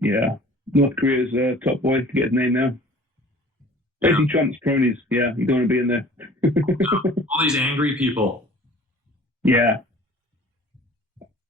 Yeah. North Korea's top boy, forget his name now. Basically Trump's cronies. Yeah, you don't want to be in there. All these angry people. Yeah.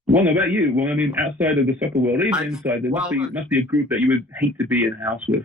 Well, about you? Well, I mean, outside of the soccer world, even inside, there must be a group that you would hate to be in a house with.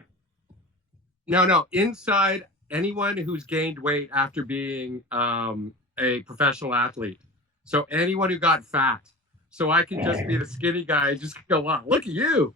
No. Inside, anyone who's gained weight after being a professional athlete. So anyone who got fat. So I can just be the skinny guy and just go, wow, look at you.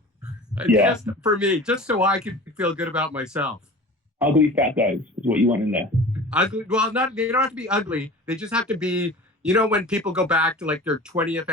Yeah. Just for me, just so I can feel good about myself. Ugly fat guys is what you want in there. Ugly? Well, they don't have to be ugly. They just have to be, when people go back to like their 20th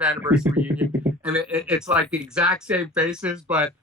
anniversary reunion, and it's like the exact same faces, but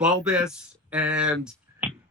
bulbous and,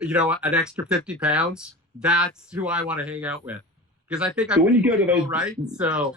an extra 50 pounds. That's who I want to hang out with. Because I think when you go to those, right? So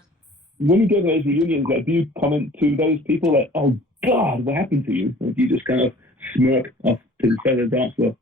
when you go to those reunions, do you comment to those people like, oh, God, what happened to you? Or do you just kind of smirk off to the side of the dance floor?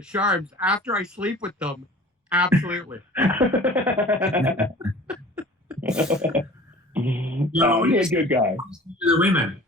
Sharms, after I sleep with them, absolutely. You're a good guy. The women.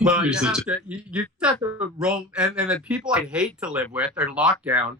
Well, you have to roll, and then people I hate to live with are lockdown.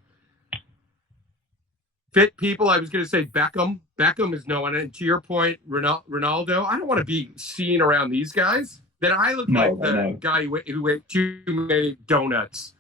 Fit people, I was going to say Beckham. Beckham is no one. And to your point, Ronaldo, I don't want to be seen around these guys. Then I look like the guy who ate too many donuts.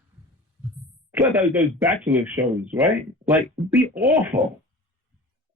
It's like those Bachelor shows, right? Like, be awful.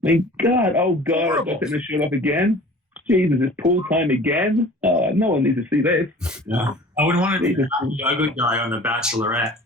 I mean, God, I've got to take the shirt off again. Jesus, it's pool time again. No one needs to see this. Yeah. I wouldn't want to be the ugly guy on The Bachelorette.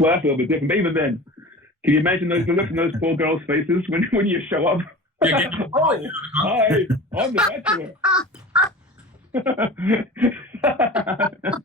Well, that's a little bit different. But even then, can you imagine the look in those poor girls' faces when you show up? Hi, I'm The Bachelor.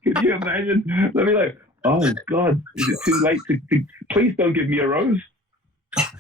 Can you imagine? Let me like, oh God, is it too late to please don't give me a rose?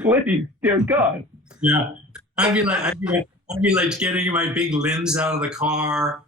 Please, dear God. Yeah. I'd be like getting my big limbs out of the car,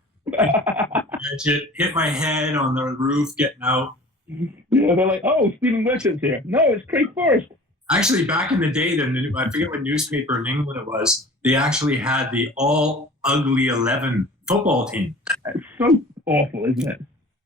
hit my head on the roof, getting out. Yeah, they're like, oh, Stephen Richards here. No, it's Craig Forrest. Actually, back in the day, I forget what newspaper in England it was, they actually had the all ugly 11 football team. That's so awful, isn't it?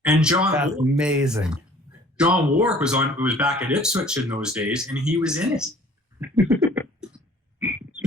And That's amazing. John Wark was back at Ipswich in those days, and he was in it.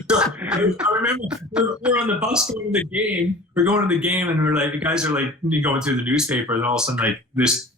So, I remember we're on the bus going to the game. We're going to the game, and we're like, the guys are like going through the newspaper, and all of a sudden, like this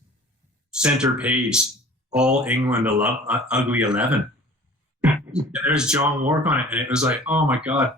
center page, all England ugly 11. And there's John Wark on it, and it was like, oh my God.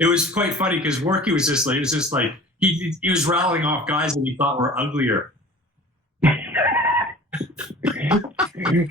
It was quite funny because Warky was just like, he was rattling off guys that he thought were uglier.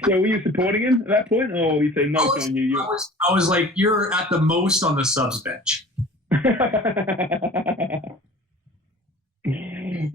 So were you supporting him at that point, or you say no on you? I was like, you're at the most on the subs bench. But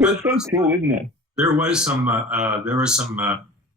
it's so cool, isn't it? There was some. I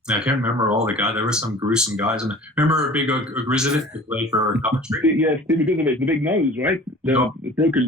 can't remember all the guys. There were some gruesome guys. And remember Big Grizzly who played for Coventry? Yeah, Steve Grizzly, the big nose, right? The broken.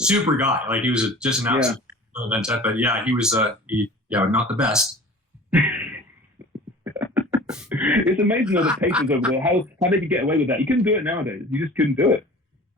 Super guy. Like he was just an absolute event. But yeah, he was. Not the best. It's amazing though, the papers over there, how they could get away with that. You couldn't do it nowadays. You just couldn't do it.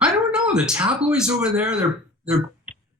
I don't know. The tabloids over there, they're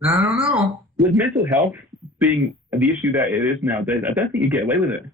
I don't know. With mental health being the issue that it is nowadays, I don't think you get away with it.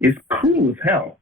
It's cruel as hell.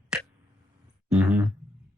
Mm-hmm.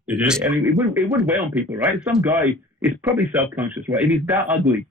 It is. I mean, it would weigh on people, right? Some guy is probably self-conscious, right? And he's that ugly.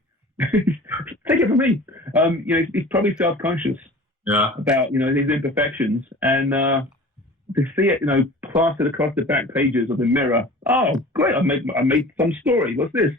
Take it from me. He's probably self-conscious. Yeah. About his imperfections, and to see it plastered across the back pages of the Mirror. Oh, great! I made some story. What's this?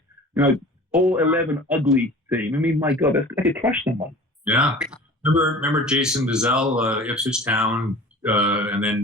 All 11 ugly team. I mean, my God, that could crush someone. Yeah. Remember Jason Dizelle, Ipswich Town, and then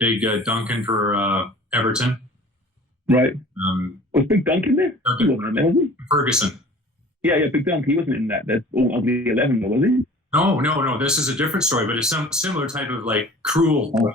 Big Duncan for Everton. Right. Was Big Duncan there? He wasn't there, was he? Ferguson. Yeah, Big Duncan. He wasn't in that. That's all ugly 11, was he? No. This is a different story, but it's some similar type of like cruel. Oh.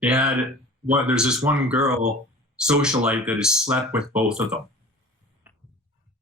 They had there's this one girl, socialite, that has slept with both of them.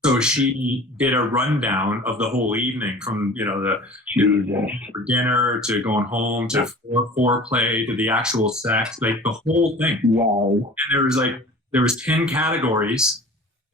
So she did a rundown of the whole evening, from for dinner to going home to foreplay to the actual sex, like the whole thing. Wow! And there was like there was 10 categories,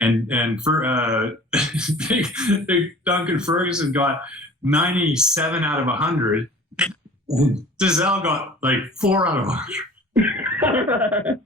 and for big Duncan Ferguson got 97 out of 100. Giselle got like 4 out of 100.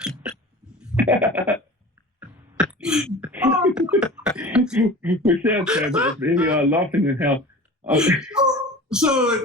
Michelle said that we are laughing in hell. So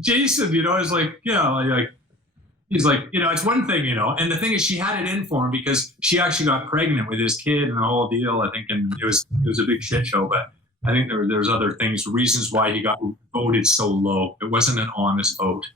Jason, is like, he's like, it's one thing, and the thing is, she had it in for him because she actually got pregnant with his kid and the whole deal, I think, and it was a big shit show. But I think there's other things, reasons why he got voted so low. It wasn't an honest vote.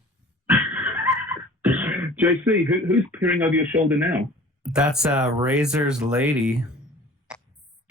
JC, who's peering over your shoulder now? That's Razor's lady.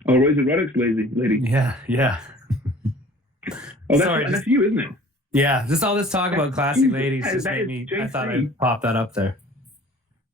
Oh, Razor Ruddock's lady. Yeah. Oh, that's you, isn't it? Yeah, just all this talk about classic ladies just made me. I thought I'd pop that up there.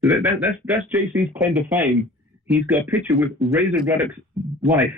That's JC's claim to fame. He's got a picture with Razor Ruddock's wife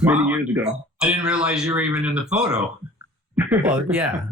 many years ago. I didn't realize you were even in the photo. Well, yeah.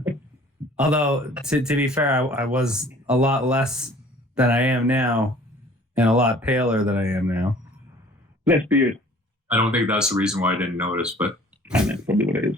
Although, to be fair, I was a lot less than I am now and a lot paler than I am now. Less beard. I don't think that's the reason why I didn't notice, but... That's probably what it is.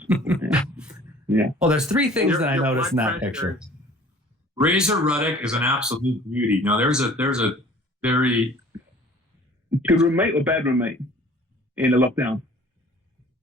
Yeah. Well, there's 3 things that I noticed in that picture. Razor Ruddock is an absolute beauty. Now, there's a very... Good roommate or bad roommate in a lockdown?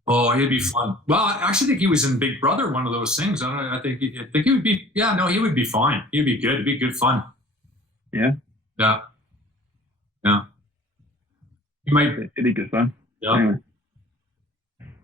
Oh, he'd be fun. Well, I actually think he was in Big Brother, one of those things. I think he would be. Yeah, no, he would be fine. He'd be good. It'd be good fun. Yeah. Yeah. He might. It'd be good fun. Yeah. Anyway.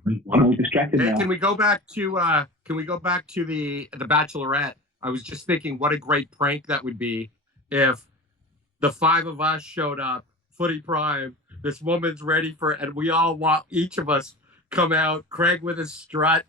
I'm all distracted now. Can we go back to the Bachelorette? I was just thinking, what a great prank that would be if the 5 of us showed up, Footy Prime. This woman's ready and we all each of us come out. Craig with his strut,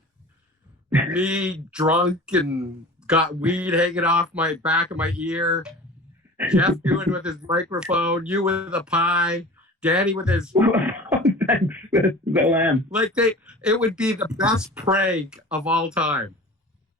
me drunk and got weed hanging off my back of my ear. Jeff doing with his microphone. You with a pie. Danny with his. Thanks, the lamb. Like it would be the best prank of all time.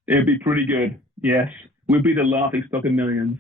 It'd be pretty good. Yes, we'd be the laughing stock of millions.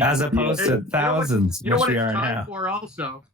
As opposed to thousands, you know which what we are it's time now. for also.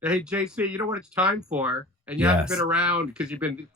Hey, JC, you know what it's time for? And you haven't been around because you've been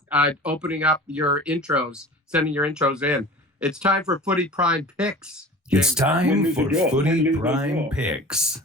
opening up your intros, sending your intros in. It's time for Footy Prime Picks. It's time for Footy Prime Picks.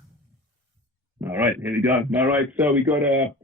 All right, here we go. All right, so we got a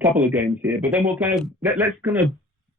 couple of games here, but then we'll let's kind of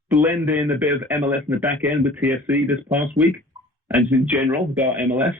blend in a bit of MLS in the back end with TFC this past week, and just in general about MLS.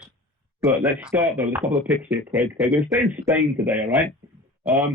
But let's start though with a couple of picks here, Craig. Okay, we're going to stay in Spain today, all right?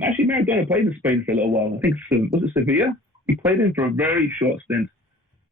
Actually, Maradona played in Spain for a little while. I think, was it Sevilla? He played in for a very short stint.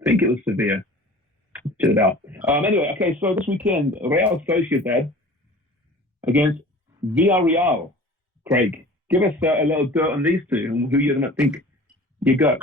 I think it was Sevilla. Check it out. Anyway, okay, so this weekend, Real Sociedad against Villarreal. Craig, give us a little dirt on these two and who you're going to think you got.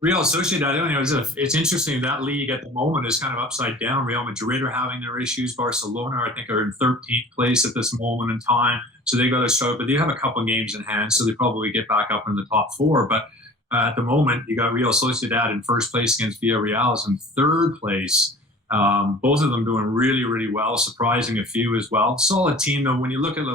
Real Sociedad, it's interesting that league at the moment is kind of upside down. Real Madrid are having their issues. Barcelona, I think, are in 13th place at this moment in time. So they've got to struggle, but they have a couple of games in hand, so they probably get back up in the top 4. But at the moment, you got Real Sociedad in first place against Villarreal in third place. Both of them doing really, really well, surprising a few as well. Solid team, though. When you look at La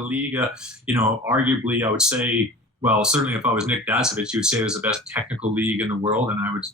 Liga, arguably, I would say, well, certainly if I was Nick Dasovic, you would say it was the best technical league in the world, and I would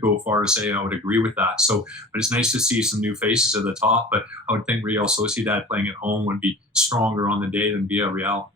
go far to say I would agree with that. So, but it's nice to see some new faces at the top, but I would think Real Sociedad playing at home would be stronger on the day than Villarreal.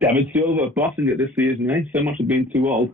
David Silva bossing it this season, eh? So much of being too old.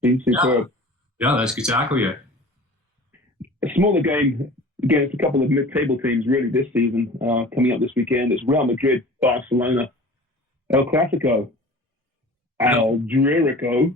Being superb. Yeah, that's exactly it. A smaller game against a couple of mid-table teams really this season coming up this weekend. It's Real Madrid, Barcelona, El Clasico, El Dririco.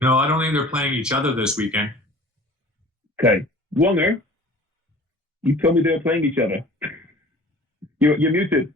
No, I don't think they're playing each other this weekend. Okay. Wonger, you told me they were playing each other. You're muted.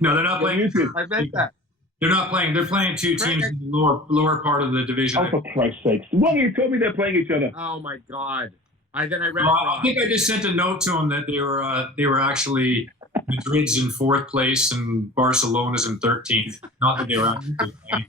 No, they're not playing. Muted. I meant that. They're not playing. They're playing two teams in the lower part of the division. Oh, for Christ's sakes. Wonger, you told me they're playing each other. Oh, my God. I read I think I just sent a note to them that they were actually Madrid's in 4th place and Barcelona's in 13th. Not that they were actually playing.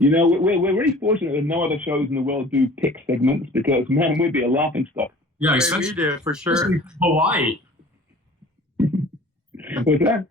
You know, we're really fortunate that no other shows in the world do pick segments because, man, we'd be a laughing stock. Yeah, we did, for sure. Hawaii. What's that?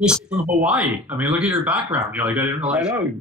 Just from Hawaii. I mean, look at your background. You're like, I didn't realize. I know.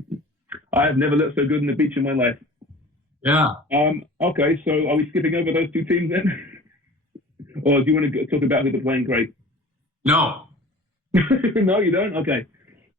I have never looked so good on the beach in my life. Yeah. Okay, so are we skipping over those two teams then? Or do you want to talk about who they're playing, Craig? No. No, you don't? Okay.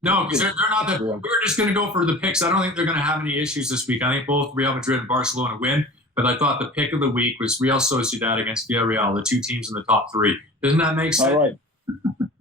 No, because they're not the. We were just going to go for the picks. I don't think they're going to have any issues this week. I think both Real Madrid and Barcelona win. But I thought the pick of the week was Real Sociedad against Villarreal, the two teams in the top three. Doesn't that make sense? All right.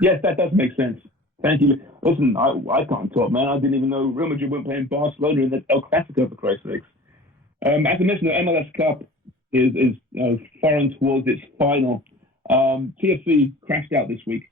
Yes, that does make sense. Thank you. Listen, I can't talk, man. I didn't even know Real Madrid weren't playing Barcelona in the El Clasico, for Christ's sakes. As I mentioned, the MLS Cup is foreign towards its final. TFC crashed out this week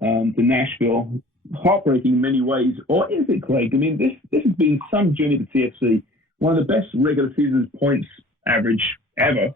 to Nashville. Heartbreaking in many ways. Or is it, Craig? I mean, this has been some journey to TFC. One of the best regular season points average ever.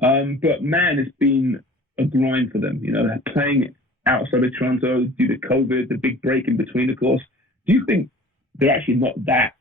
But, man, it's been a grind for them. You know, playing outside of Toronto due to COVID, the big break in between, of course. Do you think they're actually not that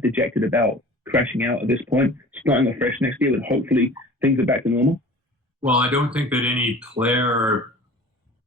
dejected about crashing out at this point, starting afresh next year, and hopefully things are back to normal? Well, I don't think that any player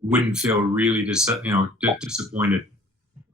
wouldn't feel really disappointed.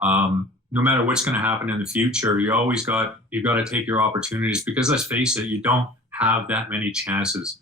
No matter what's going to happen in the future, you've got to take your opportunities because let's face it, you don't have that many chances.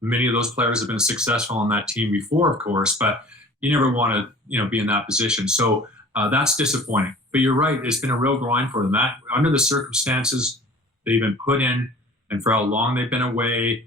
Many of those players have been successful on that team before, of course, but you never want to be in that position. So that's disappointing. But you're right; it's been a real grind for them. That under the circumstances they've been put in, and for how long they've been away.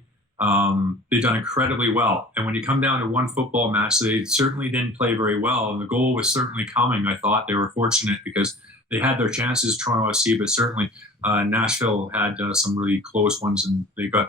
They've done incredibly well. And when you come down to one football match, they certainly didn't play very well. And the goal was certainly coming. I thought they were fortunate because they had their chances, Toronto FC, but certainly Nashville had some really close ones. And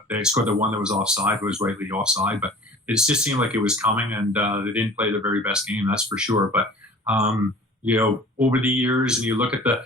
they scored the one that was offside, was rightly offside. But it just seemed like it was coming, and they didn't play their very best game, that's for sure. But, over the years, and you look at the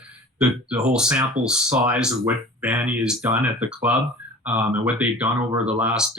whole sample size of what Vanny has done at the club, and what they've done over the last,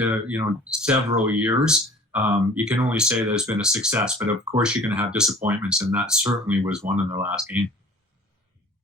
several years, you can only say that it's been a success. But of course, you're going to have disappointments, and that certainly was one in their last game.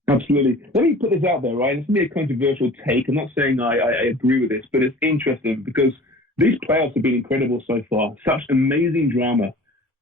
Absolutely. Let me put this out there, right? It's going to be a controversial take. I'm not saying I agree with this, but it's interesting because these playoffs have been incredible so far. Such amazing drama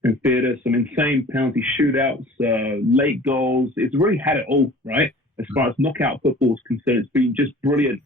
and theatre, some insane penalty shootouts, late goals. It's really had it all, right? As far as knockout football is concerned, it's been just brilliant.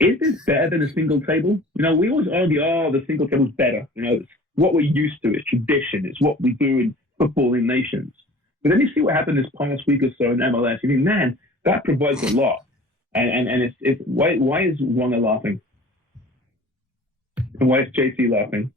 Is this better than a single table? We always argue, the single table's better. It's what we're used to. It's tradition. It's what we do in footballing nations. But then you see what happened this past week or so in MLS. You think, man, that provides a lot. And it's why is Wonga laughing? And why is JC laughing?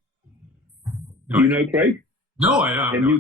No. Do you know, Craig? No, I don't know.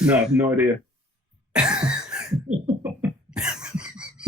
No, I have no idea.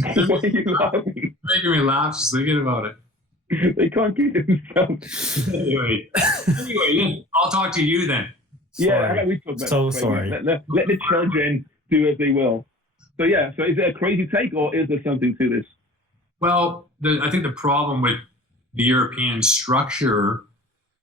Why are you laughing? Making me laugh just thinking about it. They can't keep themselves. Anyway, I'll talk to you then. Yeah, how about we talk about So it, Craig? sorry. Let the children do as they will. So is it a crazy take or is there something to this? Well, I think the problem with the European structure,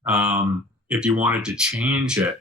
if you wanted to change it,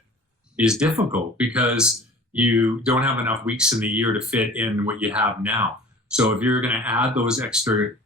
is difficult because you don't have enough weeks in the year to fit in what you have now. So if you're going to add those extra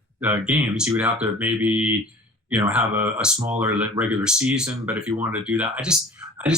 games, you would have to maybe, have a smaller regular season. But if you wanted to do that, I just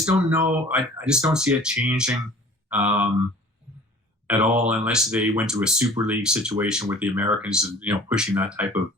don't know. I just don't see it changing at all unless they went to a Super League situation with the Americans and, pushing that type of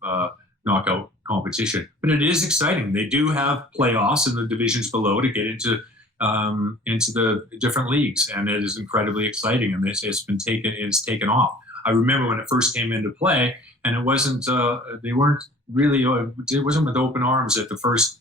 knockout competition. But it is exciting. They do have playoffs in the divisions below to get into the different leagues, and it is incredibly exciting. And it's taken off. I remember when it first came into play, and it wasn't. They weren't really. It wasn't with open arms at the first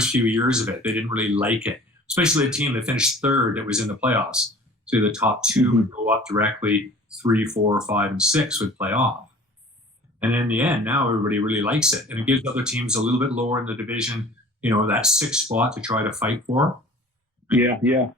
few years of it. They didn't really like it, especially a team that finished third that was in the playoffs. So the top two would go up directly. 3, 4, 5, and 6 would play off. And in the end, now everybody really likes it, and it gives other teams a little bit lower in the division, that 6th spot to try to fight for. Yeah.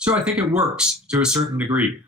So I think it works to a certain degree.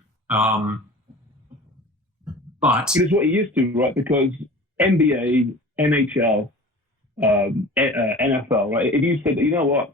But it's what you're used to, right? Because NBA, NHL, NFL, right? If you said, you know what,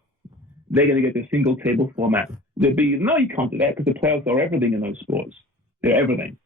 they're going to get the single table format, there'd be, no, you can't do that because the playoffs are everything in those sports. They're everything.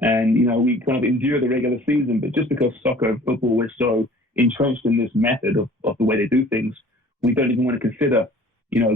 And, we kind of endure the regular season, but just because soccer and football, we're so entrenched in this method of the way they do things, we don't even want to consider,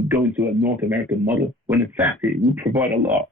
going to a North American model, when in fact it would provide a lot.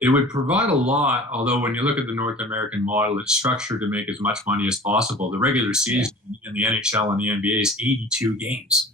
It would provide a lot, although when you look at the North American model, it's structured to make as much money as possible. The regular season in the NHL and the NBA is 82 games.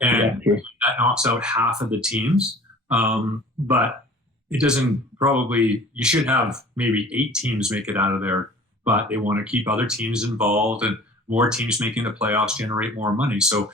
And that knocks out half of the teams. But it doesn't you should have maybe 8 teams make it out of there, but they want to keep other teams involved, and more teams making the playoffs generate more money. So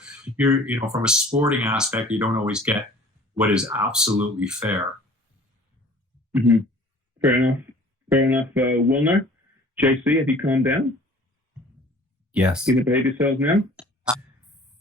from a sporting aspect, you don't always get what is absolutely fair. Mm-hmm. Fair enough. Wilner, JC, have you calmed down? Yes. You can behave yourselves now?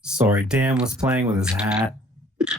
Sorry, Dan was playing with his hat.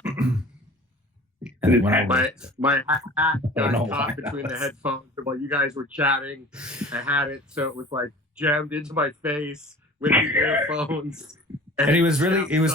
And it went over. My hat got caught between the headphones while you guys were chatting. I had it so it was like jammed into my face with the earphones. And he was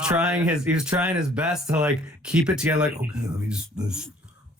trying his best to like keep it together, like, okay, let me just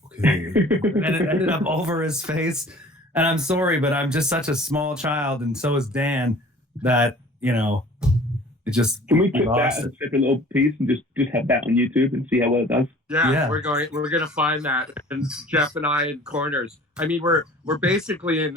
okay. And it ended up over his face. And I'm sorry, but I'm just such a small child, and so is Dan, that it just. Can we put that as a separate little piece and just have that on YouTube and see how well it does? Yeah. We're gonna find that, and Jeff and I in corners. I mean, we're basically in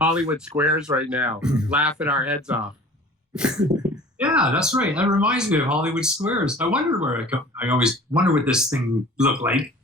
Hollywood Squares right now, laughing our heads off. Yeah, that's right. That reminds me of Hollywood Squares. I wonder I always wonder what this thing looked like.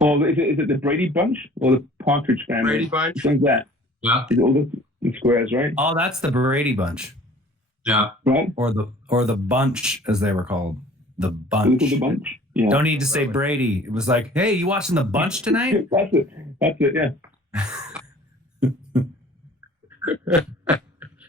Or is it the Brady Bunch or the Partridge Family? Brady Bunch. Which one's that? Yeah. Is it all the squares, right? Oh, that's the Brady Bunch. Yeah. Right. Or the Bunch, as they were called. The Bunch. The Bunch. Yeah. Don't need to say Brady. It was like, hey, you watching the Bunch tonight? That's it. Yeah.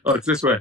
Oh, it's this way.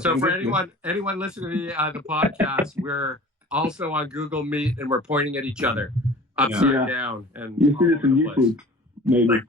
So for anyone listening to the podcast, we're also on Google Meet, and we're pointing at each other upside down. And you see this on YouTube, maybe.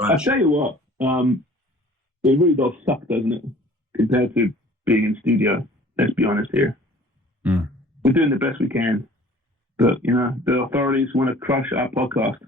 I'll tell you what, it really does suck, doesn't it, compared to being in studio? Let's be honest here. We're doing the best we can, but the authorities want to crush our podcast,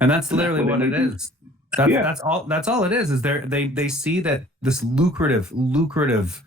and that's literally what it is. That's all it is they see that this lucrative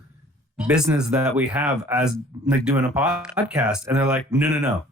business that we have as like doing a podcast, and they're like, no,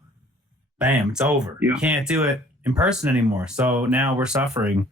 bam, it's over. You can't do it in person anymore. So now we're suffering.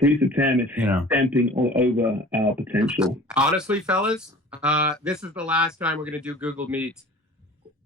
Teresa Tam is stamping all over our potential. Honestly, fellas, this is the last time we're going to do Google Meet.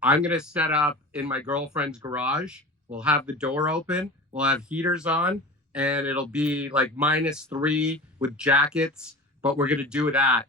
I'm going to set up in my girlfriend's garage. We'll have the door open. We'll have heaters on. And it'll be like -3 with jackets, but we're gonna do that.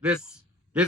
This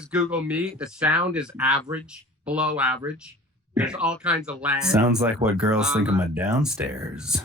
Google Meet, the sound is average, below average. There's all kinds of lag. Sounds like what girls think of my downstairs.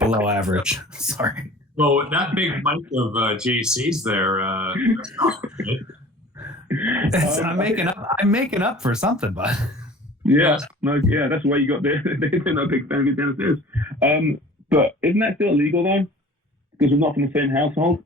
Below average. Sorry. Well, that big mic of JC's there. I'm making up for something, bud. That's why you got there. They're not big family downstairs. But isn't that still illegal though? Because we're not from the same household.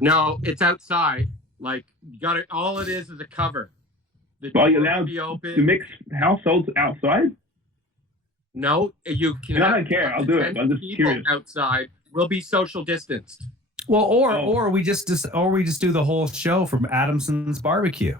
No, it's outside. Like you got it. All it is a cover. Are you allowed to mix households outside? No, you can. I don't care. I'll do it. I'm just curious. Outside will be social distanced. Well, or we just do the whole show from Adamson's barbecue.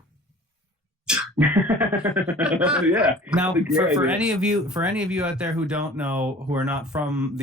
Yeah. Now, for any of you out there who don't know, who are not from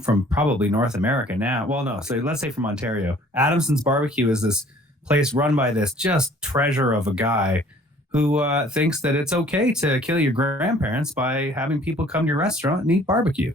from probably North America now, well, no, so let's say from Ontario, Adamson's Barbecue is this place run by this just treasure of a guy who thinks that it's okay to kill your grandparents by having people come to your restaurant and eat barbecue.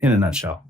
In a nutshell.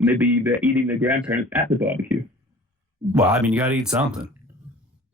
Maybe they're eating their grandparents at the barbecue. Well, I mean, you got to eat something.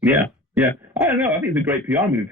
Yeah. Yeah, I don't know. I think it's a great PR move.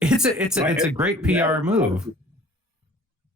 It's a great PR move.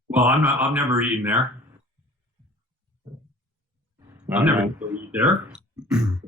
Well, I've never eaten there. I've never eaten there.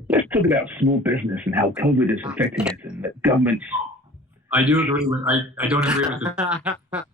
Let's talk about small business and how COVID is affecting it, and the government's. I do agree with. I don't agree with it.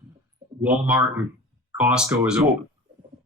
Walmart and Costco is open.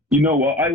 You know what? I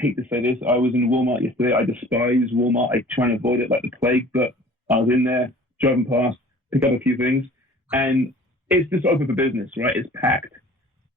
hate to say this. I was in Walmart yesterday. I despise Walmart. I try and avoid it like the plague, but I was in there, driving past, picked up a few things, and it's just open for business, right? It's packed,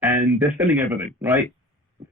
and they're selling everything, right?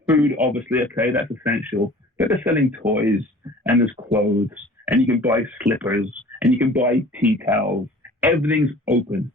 Food, obviously, okay, that's essential, but they're selling toys, and there's clothes, and you can buy slippers, and you can buy tea towels. Everything's open.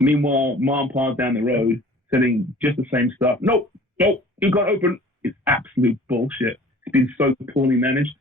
Meanwhile, mom and pa down the road selling just the same stuff. Nope, you can't open. It's absolute bullshit. It's been so poorly managed,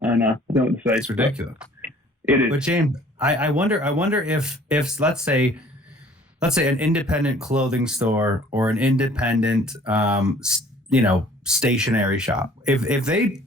and I don't know what to say. It's ridiculous. It is. But James, I wonder if let's say an independent clothing store or an independent stationery shop, if they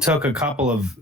took a couple of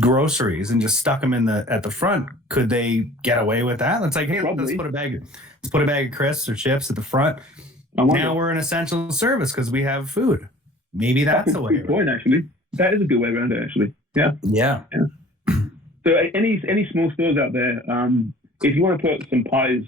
groceries and just stuck them at the front, could they get away with that? It's like, hey, Probably. let's put a bag of crisps or chips at the front. Now we're an essential service because we have food. Maybe that's the way. Good point, actually. That is a good way around it, actually. Yeah. So any small stores out there, if you want to put some pies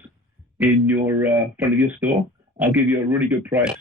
in your front of your store, I'll give you a really good price.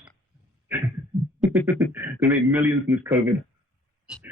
Gonna make millions in this COVID.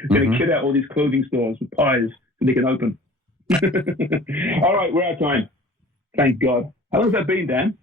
Gonna kid out all these clothing stores with pies so they can open. All right, we're out of time. Thank God. How long has that been, Dan?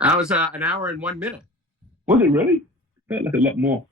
That was an hour and 1 minute. Was it really? Felt like a lot more.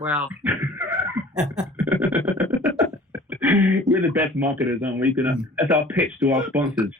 Well, we're the best marketers, aren't we? That's our pitch to our sponsors.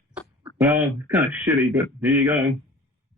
Well, it's kind of shitty, but here you go.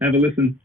Have a listen.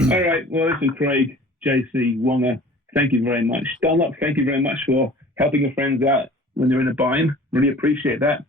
All right. Well, listen, Craig, JC, Wonga, thank you very much. Dunlop, thank you very much for helping your friends out when they're in a bind. Really appreciate that.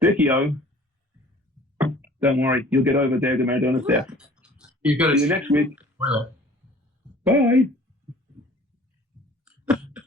Dickie O, don't worry, you'll get over Diego Maradona's death. You got See you next week. Well. Bye.